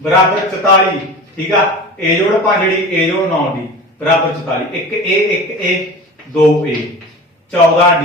ਬਰਾਬਰ 44। ਠੀਕ ਆ, A ਜੋੜ 5D A ਜੋੜ 9D ਬਰਾਬਰ 44। 1A 1A 2A 14D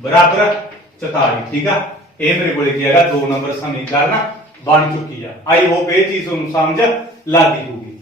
ਬਰਾਬਰ 44। ਠੀਕ ਆ, ਇਹ ਮੇਰੇ ਕੋਲੇ ਕੀ ਹੈਗਾ 2 ਨੰਬਰ ਸਮੀਕਰਨ ਬਣ ਚੁੱਕੀ ਆ। ਆਈ ਹੋਪ ਇਹ ਚੀਜ਼ ਤੁਹਾਨੂੰ ਸਮਝ ਲੱਗੀ ਹੋਊਗੀ।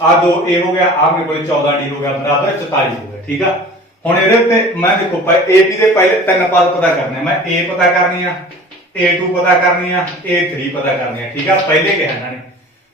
ਆ 2A ਹੋ ਗਿਆ, ਆ ਮੇਰੇ ਕੋਲੇ 14D ਹੋ ਗਿਆ ਬਰਾਬਰ 44 ਹੋ ਗਿਆ। ਠੀਕ ਆ, ਹੁਣ ਇਹਦੇ ਉੱਤੇ ਮੈਂ ਦੇਖੋ AP ਦੇ ਪਹਿਲੇ ਤਿੰਨ ਪਦ ਪਤਾ ਕਰਨੇ। ਮੈਂ A ਪਤਾ ਕਰਨੀ ਆ, A2 ਪਤਾ ਕਰਨੀ ਆ, A3 ਪਤਾ ਕਰਨੀ ਆ। ਠੀਕ ਆ, ਪਹਿਲੇ ਕਿਹਾ ਇਹਨਾਂ ਨੇ।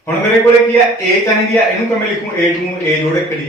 ਹੁਣ ਮੇਰੇ ਕੋਲੇ ਕੀ ਆ A ਚਾਹੀਦੀ ਆ, ਇਹਨੂੰ ਕਿਵੇਂ ਲਿਖੂੰ A2 ਨੂੰ A ਜੋੜ 1D,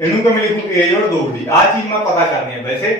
ਇਹਨੂੰ ਕਿਵੇਂ ਲਿਖੂੰ A ਜੋੜ 2D। ਆ ਚੀਜ਼ ਮੈਂ ਪਤਾ ਕਰਨੀ ਆ। ਵੈਸੇ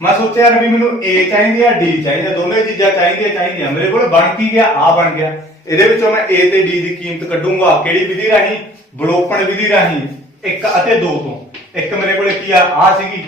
ਮੈਂ ਸੋਚਿਆ ਵੀ ਮੈਨੂੰ A ਚਾਹੀਦੀ ਆ D ਚਾਹੀਦੀ ਆ, ਦੋਨੇ ਚੀਜ਼ਾਂ ਚਾਹੀਦੀਆਂ। ਮੇਰੇ ਕੋਲ ਬਣ ਕੀ ਗਿਆ, ਆ ਬਣ ਗਿਆ। ਇਹਦੇ ਵਿੱਚੋਂ ਮੈਂ A ਤੇ D ਦੀ ਕੀਮਤ ਕੱਢੂੰਗਾ ਕਿਹੜੀ ਵਿਧੀ ਰਾਹੀਂ? ਵਿਲੋਪਨ ਵਿਧੀ ਰਾਹੀਂ। 1 ਅਤੇ 2 ਤੋਂ। ਇੱਕ ਮੇਰੇ ਕੋਲੇ ਕੀ ਆ ਸੀਗੀ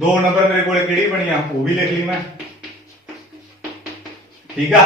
2 ਨੰਬਰ ਮੇਰੇ ਕੋਲੇ ਕਿਹੜੀ ਬਣੀ ਆ, ਉਹ ਵੀ ਲਿਖ ਲਈ ਮੈਂ। ਠੀਕ ਆ,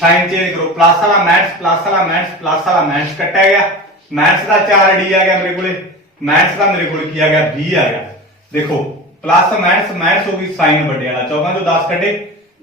ਸਾਈਨ ਚੇਂਜ ਕਰੋ। ਪਲੱਸ ਵਾਲਾ ਮਾਈਨਸ, ਪਲੱਸ ਵਾਲਾ ਮਾਈਨਸ, ਪਲੱਸ ਵਾਲਾ ਮਾਈਨਸ ਕੱਟਿਆ ਗਿਆ। ਮਾਈਨਸ ਦਾ 4D ਆ ਗਿਆ ਮੇਰੇ ਕੋਲੇ, ਮਾਈਨਸ ਦਾ ਮੇਰੇ ਕੋਲੇ ਕੀ ਆ ਗਿਆ 20 ਆ ਗਿਆ। ਦੇਖੋ ਪਲੱਸ ਮਾਈਨਸ ਮਾਈਨਸ ਹੋ ਗਈ ਸਾਈਨ ਵੱਡੇ ਵਾਲਾ। 14 ਤੋਂ 10 ਕੱਢੇ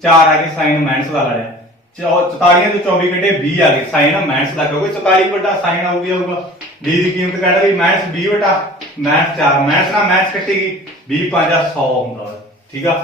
4 ਆ ਗਏ, ਸਾਈਨ ਮਾਈਨਸ ਦਾ ਲੜਿਆ। 44 ਤੋਂ 24 ਕੱਢੇ 20 ਆ ਗਏ, ਸਾਈਨ ਮਾਈਨਸ ਦਾ। ਕਿਉਂਕਿ 44 ਵੱਡਾ ਸਾਈਨ ਆਊਗਾ। D ਦੀ ਕੀਮਤ ਕੱਢ ਲਈ ਮਾਈਨਸ 20 ਵਟਾ ਮਾਈਨਸ 4, ਮਾਈਨਸ ਨਾਲ ਮਾਈਨਸ ਕੱਟੇਗੀ 20 5 100 ਹੁੰਦਾ। ਠੀਕ ਆ,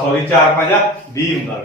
ਸੌਰੀ 4 5 20 ਹੁੰਦਾ।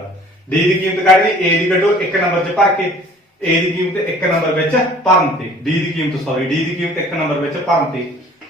D ਦੀ ਕੀਮਤ ਕੱਢ ਲਈ, A ਦੀ ਕੱਢੋ 1 ਨੰਬਰ 'ਚ ਭਰ ਕੇ, A ਦੀ ਕੀਮਤ 1 ਨੰਬਰ ਵਿੱਚ ਭਰਨ ਤੇ, D ਦੀ ਕੀਮਤ 1 ਨੰਬਰ ਵਿੱਚ ਭਰਨ ਤੇ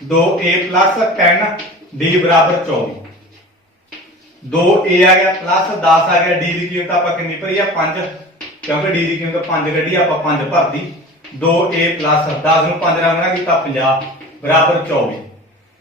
2A 10 D ਬਰਾਬਰ 24। 2A ਆ ਗਿਆ ਪਲੱਸ 10 ਆ ਗਿਆ। D ਦੀ ਕੀਮਤ ਆਪਾਂ ਕਿੰਨੀ ਭਰੀ ਆ 5, ਕਿਉਂਕਿ D ਦੀ ਕੀਮਤ 5 ਕੱਢੀ ਆਪਾਂ 5 ਭਰਤੀ। 2A ਪਲੱਸ 10 ਨੂੰ 5 ਨਾਲ ਗੁਣਾ ਕੀਤਾ 50 ਬਰਾਬਰ 24।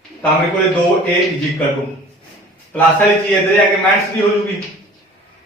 ਤਾਂ ਮੇਰੇ ਕੋਲੇ 2A ਇਕੁਅਲ ਟੂ ਪਲੱਸ ਵਾਲੀ ਚੀਜ਼ ਇੱਧਰ ਜਾ ਕੇ ਮਾਈਨਸ ਵੀ ਹੋ ਜੂਗੀ।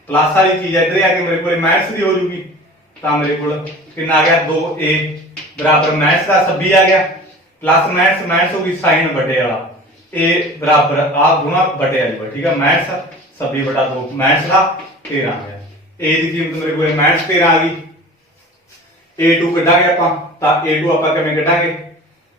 प्लस वाली चीज इधर आके मेरे को माइनस की हो जूगी, तो मेरे को कितना आ गया 2a बराबर माइनस का 26 आ गया, प्लस माइनस माइनस होगी साइन बटे वाला a बराबर आ गुणा बटे वाली, ठीक है। माइनस 26 बटा 2 माइनस का 13 आ गया, a की कीमत मेरे को माइनस 13 आ गई। a2 कटांगे ਆਪਾਂ ਤਾਂ a2 ਆਪਾਂ ਕਿਵੇਂ ਕਟਾਂਗੇ,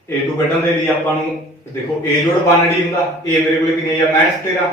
a2 ਕੱਢਣ ਦੇ ਲਈ ਆਪਾਂ ਨੂੰ देखो a जोड़ 1 d ਹੁੰਦਾ, a ਮੇਰੇ ਕੋਲ ਕਿੰਨੀ ਆ -13,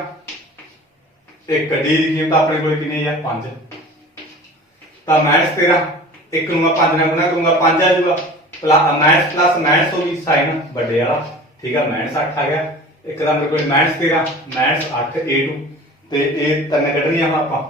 ਇੱਕ d ਦੀ ਕੀਮਤ ਆਪਣੇ ਕੋਲ ਕਿੰਨੀ ਆ 5, ਤਾਂ -13 ਇੱਕ ਨੂੰ ਮੈਂ 5 ਨਾਲ ਗੁਣਾ ਕਰੂੰਗਾ 5 ਆ ਜਾਊਗਾ, ਮਾਈਨਸ ਪਲੱਸ ਮਾਈਨਸ ਹੋ ਗਈ ਸਾਈਨ ਵੱਡੇ ਵਾਲਾ, ਠੀਕ ਆ। -8 ਆ ਗਿਆ, ਇੱਕ ਦਾ ਮੇਰੇ ਕੋਲ -13 -8 a2 ਤੇ ਇਹ ਤਿੰਨ ਕੱਢਣੀਆਂ ਹੁਣ ਆਪਾਂ।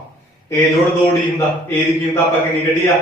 a ਜੋੜ 2d ਹੁੰਦਾ, a ਦੀ ਕੀਮਤ ਆਪਾਂ ਕਿੰਨੀ ਕੱਢੀ ਆ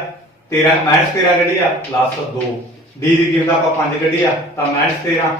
13 -13 ਕੱਢੀ ਆ ਪਲੱਸ 2, d ਦੀ ਕੀਮਤ ਆਪਾਂ 5 ਕੱਢੀ ਆ, ਤਾਂ -13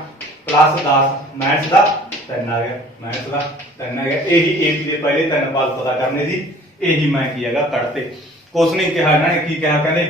प्लस 10 माइनस का 3 आ गया, माइनस का 3 आ गया। यही AP के पहले 3 पाल पता करने दी, यही मैं की हैगा कटते कुछ नहीं कहा इन्होंने की कहा, कहते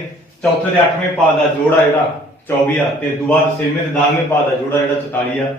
चौथे ते 8वें पाल का जोड़ा जिहड़ा 24 आ ते दूआ 6वें ते 10वें पाल का जोड़ा जिहड़ा 44 आ।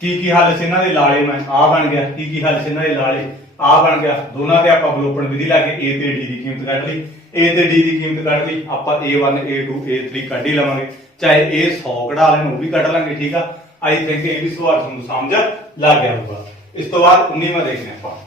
की हल से इन्हां दे लाले मैं आ बन गया, की हल से इन्हां दे लाले आ बन गया। दोनों ते आपां बलोपण विधि ला के A ते D की कीमत कढ लई, A ते D की कीमत कढ लई, आपां A1 A2 A3 कढ ही लवांगे, चाहे A 100 कढा लैण वो भी कढ लांगे, ठीक आ। आई थिंक ये भी सवाल तुहानू समझ लग गया होगा। इस तो बाद 19वां देखते हैं आप।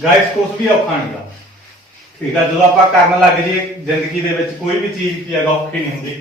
गाइस कुछ भी औखा नहीं गा, ठीक है। जो आप करन लग जाइए जिंदगी दे विच कोई भी चीज की है औखी नहीं होंगी,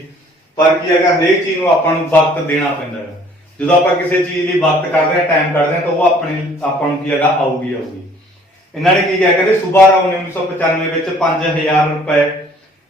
पर की है हरेक चीज नूं आपां नूं वक्त देना पैंदा है। जो आप किसी चीज लई वक्त करते हैं टाइम करते हैं तो वो अपने आपां नूं की है आऊगी आऊगी। इन्होंने की किया कहते सूबा राव ने 1995 में 5000 रुपए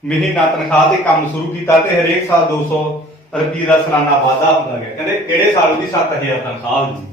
महीना तनख्वाह से काम शुरू किया, हरेक साल 200 रुपये का सालाना वाधा होता गया। कहते किहड़े साल उसकी 7000 तनख्वाह होगी।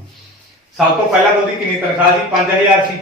सब तो पहला तो कितनी तनख्वाह थी 5000 सी,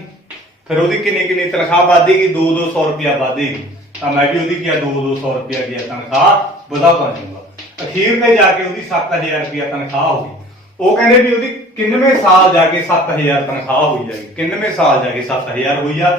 फिर वो कितनी तनख्वाह बढ़ेगी 200 रुपया बढ़ेगी, तो मैं भी उसकी किया 200 रुपया की तनख्वाह बढ़ाता जाऊंगा। अखीर में जाके उसकी 7000 रुपया तनख्वाह होगी। वो कहते भी उसकी किन्नवें साल जाके 7000 तनख्वाह हो जाएगी, किन्नवें साल जाके 7000 हुई आ,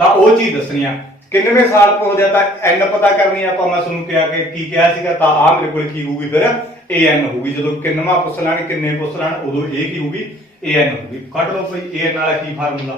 तो वो चीज दसनी आ। किन्नवें साल हो जाता एन पता करनी आप, मैं तुहानू क्या की कहा सीगा, तो आ मेरे को की होगी फिर AN होगी। जो किन्नवा पुछ लैण किन्ने पुछ लैण उदों ये की होगी AN होगी। कट लो भाई AN वाला की फार्मूला,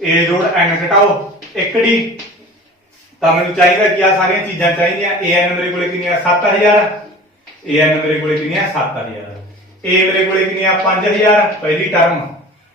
A जोड़ N घटाओ 1D, तो मैनूं चाहिए कि आ सारियां चीज़ां चाहिए। AN मेरे को कितनी 7000, AN मेरे को कितनी 7000, A मेरे को कितनी 5000 पहली टर्म,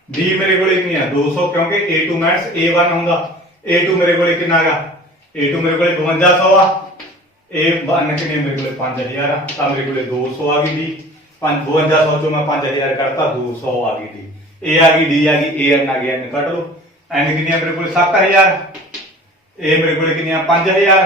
D मेरे को कितनी 200 क्योंकि A2 माइनस A1 होगा। A2 मेरे को कितना गा, A2 मेरे को 5200 आ, A1 कितने मेरे को 5000 आ, तो मेरे को 200 आ गई। 5200 चो मैं 5000 करता 200 आ गई डी, A आ गई D आ गई AN आ गया, N कट लो। N कितनी मेरे को 7000, A मेरे को कितनी 5000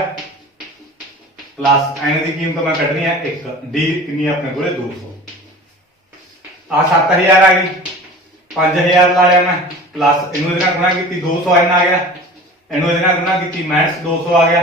प्लस N की कीमत मैं कटनी है 1, D कितनी अपने को 200, आ 7000 आ गई, 5000 लाया मैं प्लस इनू गुणा की 200 N आ गया, इनू गुणा की माइनस 200 आ गया,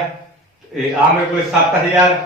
आ मेरे को 7000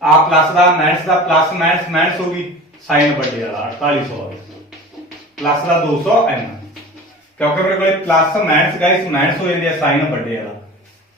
आ प्लस का माइनस का प्लस माइनस माइनस होगी साइन बटे वाला 4800 आ गया, प्लस का 200 N, क्योंकि मेरे को प्लस माइनस गाइस माइनस हो जाती है साइन बटे वाला।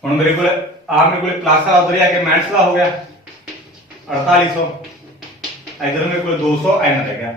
हुण मेरे को आ मेरे को प्लस का उधर आके माइनस का हो गया 4800, इधर मेरे को 200 N रह गया,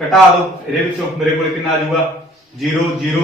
घटा दो ये मेरे को कितना आ जाऊगा 0 0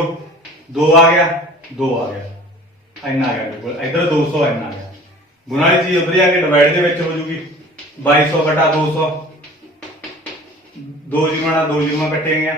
2 आ गया 2 आ गया N आ गया, मेरे को इधर 200 N आ गया। गुणा वाली चीज उधर आके डिवाइड दे विच हो जूगी 2200 बटा 200, 2 जीरो 2 जीरो कटेंगे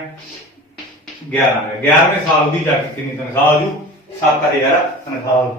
11 आ गया। 11वें साल की जाके कितनी तनख्वाह हो जू 7000 तनख्वाह हो।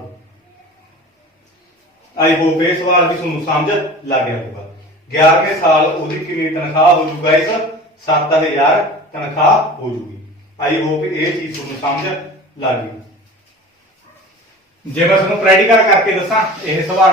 आई होप ये सवाल भी तुहानू समझ लग गया होगा। 11वें साल उसकी कितनी तनख्वाह हो जूगा इस 7000 तनख्वाह हो जूगी। आई होप ये चीज तुहानू समझ लग गई। जे मैं तुहानू प्रैक्टिकल करके दसा यह सवाल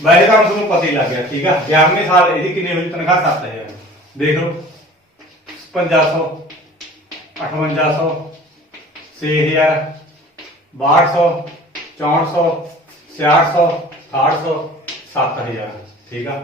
वैसे तो तुहानू पता ही लग गया, ठीक है। 11वें साल यदि कितनी हुई तनख्वाह 7000, देख लो 5500 5800 6000 6200 6400 6600 6800 7000, ठीक है।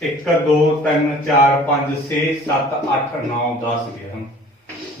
1 2 3 4 5 6 7 8 9 10 11,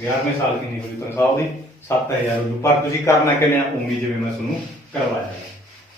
11वें साल की हुई तनख्वाह होगी 7000 होगी। पर तुसीं करना किन्ना उम्मीद जिवें मैं तुहानू करवाया है।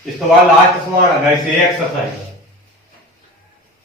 इस तो बाद लास्ट सवाल है गाइस ये एक्सरसाइज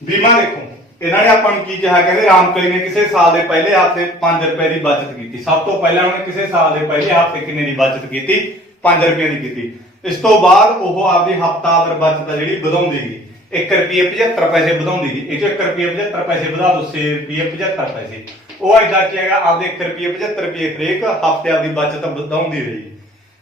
बीमा। देखो ਇਹਨਾਂ ਨੇ ਆਪਾਂ ਨੂੰ ਕੀ ਕਿਹਾ, ਕਹਿੰਦੇ ਰਾਮਕਲੀ ਨੇ ਕਿਸੇ ਸਾਲ ਦੇ ਪਹਿਲੇ ਹਫ਼ਤੇ 5 ਰੁਪਏ ਦੀ ਬਚਤ ਕੀਤੀ। ਸਭ ਤੋਂ ਪਹਿਲਾਂ ਉਹਨੇ ਕਿਸੇ ਸਾਲ ਦੇ ਪਹਿਲੇ ਹਫ਼ਤੇ ਕਿੰਨੇ ਦੀ ਬਚਤ ਕੀਤੀ? 5 ਰੁਪਏ ਦੀ ਕੀਤੀ। ਇਸ ਤੋਂ ਬਾਅਦ ਉਹ ਆਪਦੀ ਹਫ਼ਤਾਵਾਰ ਬਚਤ ਆ ਜਿਹੜੀ ਵਧਾਉਂਦੀ ਗਈ, 1 ਰੁਪਏ 75 ਪੈਸੇ ਵਧਾਉਂਦੀ ਗਈ। ਇਹ 'ਚ 1 ਰੁਪਏ 75 ਪੈਸੇ ਵਧਾ ਦੋ 6 ਰੁਪਏ 75 ਪੈਸੇ। ਉਹ ਏਦਾਂ ਕੀ ਹੈਗਾ, ਆਪਦੇ 1 ਰੁਪਏ 75 ਰੁਪਏ ਹਰੇਕ ਹਫ਼ਤੇ ਆਪਦੀ ਬਚਤ ਵਧਾਉਂਦੀ ਰਹੀ।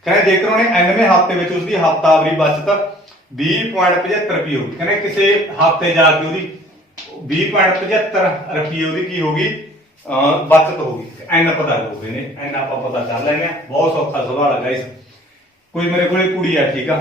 ਕਹਿੰਦੇ ਜੇਕਰ ਉਹਨੇ 90ਵੇਂ ਹਫ਼ਤੇ ਵਿੱਚ ਉਸਦੀ ਹਫ਼ਤਾਵਾਰੀ ਬਚਤ 20.75 ਰੁਪਏ ਹੋ ਗਈ, ਕਹਿੰਦੇ ਕਿਸੇ ਹਫ਼ਤੇ ਜਾ ਕੇ ਉਹਦੀ 20.75 ਰੁਪਏ ਉਹਦੀ ਕੀ ਹੋ ਗਈ, ਬਚਤ ਹੋ ਗਈ। ਐਨਾ ਪਤਾ ਕਰੋਗੇ ਨੇ, ਐਨਾ ਆਪਾਂ ਪਤਾ ਕਰ ਲੈਣੇ ਆ। ਬਹੁਤ ਸੌਖਾ ਸਵਾਲ ਹੈ ਗਾਇਸ। ਕੋਈ ਮੇਰੇ ਕੋਲੇ ਕੁੜੀ ਆ, ਠੀਕ ਆ,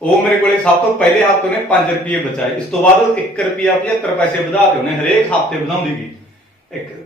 ਉਹ ਮੇਰੇ ਕੋਲੇ ਸਭ ਤੋਂ ਪਹਿਲੇ ਹਫ਼ਤੇ ਉਹਨੇ 5 ਰੁਪਏ ਬਚਾਏ। ਇਸ ਤੋਂ ਬਾਅਦ ਉਹ 1 ਰੁਪਿਆ 75 ਪੈਸੇ ਵਧਾ ਕੇ ਉਹਨੇ ਹਰੇਕ ਹਫ਼ਤੇ ਵਧਾਉਂਦੀ ਗਈ।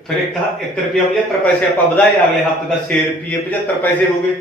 ਫਿਰ 1 ਰੁਪਿਆ 75 ਪੈਸੇ ਆਪਾਂ ਵਧਾਏ, ਅਗਲੇ ਹਫ਼ਤੇ ਦਾ 6 ਰੁਪਏ 75 ਪੈਸੇ ਹੋ ਗਏ,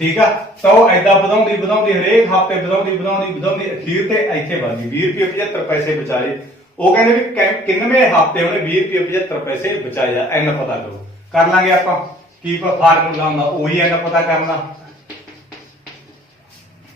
ਠੀਕ ਆ। ਤਾਂ ਉਹ ਏਦਾਂ ਵਧਾਉਂਦੀ ਹਰੇਕ ਹਫ਼ਤੇ ਵਧਾਉਂਦੀ ਅਖੀਰ ਤੇ ਇੱਥੇ ਵੜ ਗਈ 20 ਰੁਪਏ 75 ਪੈਸੇ ਬਚਾਏ। ਉਹ ਕਹਿੰਦੇ ਵੀ ਕਿੰਨਵੇਂ ਹਫ਼ਤੇ ਉਹਨੇ 20 ਰੁਪਏ 75 ਪੈਸੇ ਬਚਾਏ ਆ। ਐਨਾ ਪਤਾ ਕਰੋ, ਕਰ ਲਾਂਗੇ ਆਪਾਂ। ਕੀ ਫਾਰਮੂਲਾ ਹੁੰਦਾ, ਉਹੀ ਐਨਾ ਪਤਾ ਕਰਨਾ।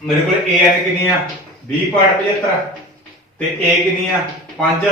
ਮੇਰੇ ਕੋਲ an ਕਿੰਨੀ ਆ 20.75 ਤੇ a ਕਿੰਨੀ ਆ 5,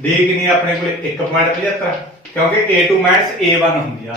d ਕਿੰਨੀ ਆ ਆਪਣੇ ਕੋਲ 1.75, ਕਿਉਂਕਿ a2 ਮਾਈਨਸ a1 ਹੁੰਦੀ ਆ।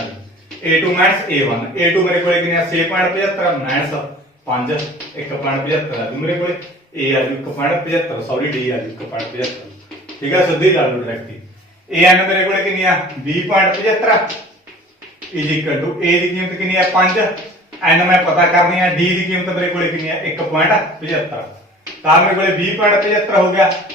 a2 ਮਾਈਨਸ a1, a2 ਮੇਰੇ ਕੋਲ ਕਿੰਨੀ ਆ 6.75 ਮਾਈਨਸ 5 1.75 ਆ। ਮੇਰੇ ਕੋਲ a ਆ 1.75, ਸੌਰੀ d ਆ 1.75, ਠੀਕ ਆ। ਸਿੱਧੀ ਲਾ ਲਓ ਡਾਇਰੈਕਟਲੀ। an ਮੇਰੇ ਕੋਲ ਕਿੰਨੀ ਆ 20.75 ਇਜ਼ ਇਕੁਅਲ ਟੂ a ਦੀ ਕੀਮਤ ਕਿੰਨੀ ਆ 5, n ਮੈਂ ਪਤਾ ਕਰਨੀ ਆ, d ਦੀ ਕੀਮਤ ਮੇਰੇ ਕੋਲ ਕਿੰਨੀ ਆ 1.75। ਤਾਂ ਮੇਰੇ ਕੋਲ 20.75 ਹੋ ਗਿਆ,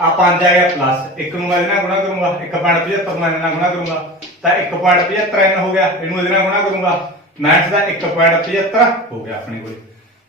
ਆ 5 ਆ ਗਿਆ ਪਲੱਸ 1 ਨੂੰ ਮੈਂ ਇਹਦੇ ਨਾਲ ਗੁਣਾ ਕਰੂੰਗਾ, 1.75 ਮੈਂ ਇਹਦੇ ਨਾਲ ਗੁਣਾ ਕਰੂੰਗਾ ਤਾਂ 1.75 n ਹੋ ਗਿਆ। ਇਹਨੂੰ ਇਹਦੇ ਨਾਲ ਗੁਣਾ ਕਰੂੰਗਾ, ਮੈਥ ਦਾ 1.75 ਹੋ ਗਿਆ ਆਪਣੇ ਕੋਲ।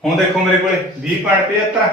ਹੁਣ ਦੇਖੋ ਮੇਰੇ ਕੋਲ 20.75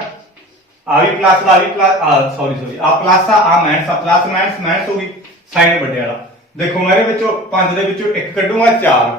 ਆ ਵੀ ਪਲੱਸ ਦਾ ਵੀ ਪਲੱਸ ਸੌਰੀ ਆ ਪਲੱਸ ਆ ਮਾਈਨਸ ਆ ਪਲੱਸ ਮਾਈਨਸ ਹੋ ਗਈ ਸਾਈਨ ਵੱਡੇ ਵਾਲਾ। ਦੇਖੋ ਮੇਰੇ ਵਿੱਚੋਂ 5 ਦੇ ਵਿੱਚੋਂ 1 ਕੱਢੂਗਾ 4,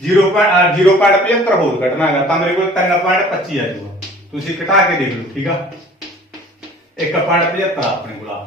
0.75 ਹੋਰ ਕੱਢਣਾ ਹੈਗਾ ਤਾਂ ਮੇਰੇ ਕੋਲ 3.25 ਆ ਜਾਊਗਾ। ਤੁਸੀਂ ਘਟਾ ਕੇ ਦੇਖ ਲਓ, ਠੀਕ ਆ। 1.75 ਆਪਣੇ ਕੋਲ ਆ,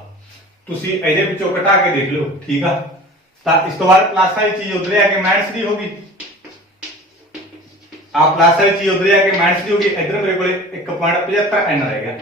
ਤੁਸੀਂ ਇਹਦੇ ਵਿੱਚੋਂ ਘਟਾ ਕੇ ਦੇਖ ਲਓ, ਠੀਕ ਆ। ਤਾਂ ਇਸ ਤੋਂ ਬਾਅਦ ਪਲੱਸ ਵਾਲੀ ਚੀਜ਼ ਉਧਰ ਆ ਕੇ ਮਾਈਨਸ ਦੀ ਹੋਗੀ, ਆ ਪਲੱਸ ਵਾਲੀ ਚੀਜ਼ ਉਧਰ ਆ ਕੇ ਮਾਈਨਸ ਦੀ ਹੋਗੀ। ਇਧਰ ਮੇਰੇ ਕੋਲ 1.75 n ਰਹਿ ਗਿਆ,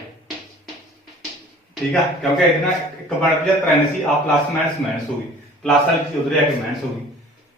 ਠੀਕ ਆ, ਕਿਉਂਕਿ ਇਹਦੇ ਨਾਲ 1.75 n ਸੀ, ਆ ਪਲੱਸ ਮਾਈਨਸ ਹੋ ਗਈ, ਪਲੱਸ ਵਾਲੀ ਚੀਜ਼ ਉਧਰ ਆ ਕੇ ਮਾਈਨਸ ਹੋ ਗਈ।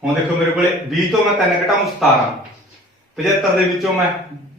ਹੁਣ ਦੇਖੋ ਮੇਰੇ ਕੋਲੇ 20 ਤੋਂ ਮੈਂ 3 ਘਟਾਉਂ 17, 75 ਦੇ ਵਿੱਚੋਂ ਮੈਂ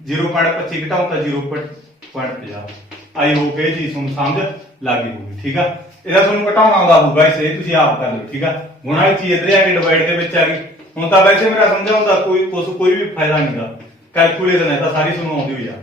0.25 ਘਟਾਉਂ ਤਾਂ 0.50। ਆਈ ਹੋਪ ਇਹ ਚੀਜ਼ ਤੁਹਾਨੂੰ ਸਮਝ ਲੱਗ ਗਈ ਹੋਊਗੀ, ਠੀਕ ਆ। ਇਹਦਾ ਤੁਹਾਨੂੰ ਘਟਾਉਣਾ ਆਉਂਦਾ ਹੋਊਗਾ, ਇਸੇ ਤੁਸੀਂ ਆਪ ਕਰ ਲਓ, ਠੀਕ ਆ। ਗੁਣਾ ਵਾਲੀ ਚੀਜ਼ ਇੱਧਰ ਆ ਕੇ ਡਿਵਾਈਡ ਦੇ ਵਿੱਚ ਆ ਗਈ। ਹੁਣ ਤਾਂ ਵੈਸੇ ਮੇਰਾ ਸਮਝਾਉਣ ਦਾ ਕੋਈ ਵੀ ਫਾਇਦਾ ਨਹੀਂਗਾ, ਕੈਲਕੂਲੇਸ਼ਨ ਹੈ ਤਾਂ ਸਾਰੀ ਤੁਹਾਨੂੰ ਆਉਂਦੀ ਹੋਈ ਆ।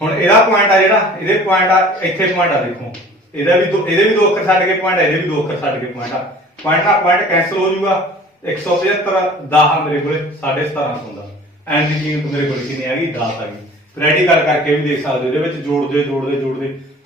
ਹੁਣ ਇਹਦਾ ਪੁਆਇੰਟ ਆ ਜਿਹੜਾ, ਇਹਦੇ ਪੁਆਇੰਟ ਆ ਇੱਥੇ ਪੁਆਇੰਟ ਆ, ਦੇਖੋ ਇਹਦੇ ਵੀ 2 ਅੱਖਰ ਛੱਡ ਕੇ ਪੁਆਇੰਟ ਆ, ਇਹਦੇ ਵੀ 2 ਅੱਖਰ ਛੱਡ ਕੇ ਪੁਆਇੰਟ ਆ। ਪੁਆਇੰਟ ਨਾਲ ਪੁਆਇੰਟ ਕੈਂਸਲ ਹੋ ਜਾਊਗਾ, 175 10 ਮੇਰੇ ਕੋਲੇ 1750 ਹੁੰਦਾ। ਐਂਡ ਦੀ ਕੀਮਤ ਮੇਰੇ ਕੋਲ ਕਿੰਨੀ ਆ ਗਈ 10 ਆ ਗਈ। ਪ੍ਰੈਕਟੀਕਲ ਕਰਕੇ ਵੀ ਦੇਖ ਸਕਦੇ ਹੋ, ਇਹਦੇ ਵਿੱਚ ਜੋੜਦੇ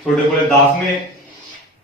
ਤੁਹਾਡੇ ਕੋਲੇ 10ਵੇਂ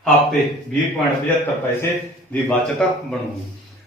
ਹਫ਼ਤੇ 20.75 ਪੈਸੇ ਦੀ ਬਚਤ ਬਣੂਗੀ।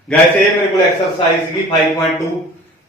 ਗਾਇਸ ਇਹ ਮੇਰੇ ਕੋਲ ਐਕਸਰਸਾਈਜ਼ ਸੀਗੀ 5.2।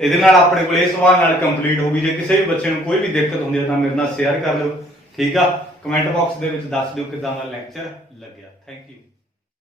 ਇਹਦੇ ਨਾਲ ਆਪਣੇ ਕੋਲ ਇਹ ਸਵਾਲ ਨਾਲ ਕੰਪਲੀਟ ਹੋ ਗਈ। ਜੇ ਕਿਸੇ ਵੀ ਬੱਚੇ ਨੂੰ ਕੋਈ ਵੀ ਦਿੱਕਤ ਹੁੰਦੀ ਹੈ ਤਾਂ ਮੇਰੇ ਨਾਲ ਸ਼ੇਅਰ ਕਰ ਲਿਓ, ਠੀਕ ਆ। ਕਮੈਂਟ ਬਾਕਸ ਦੇ ਵਿੱਚ ਦੱਸ ਦਿਓ ਕਿਦਾਂ ਦਾ ਲੈਕਚਰ ਲੱਗਿਆ। Thank you.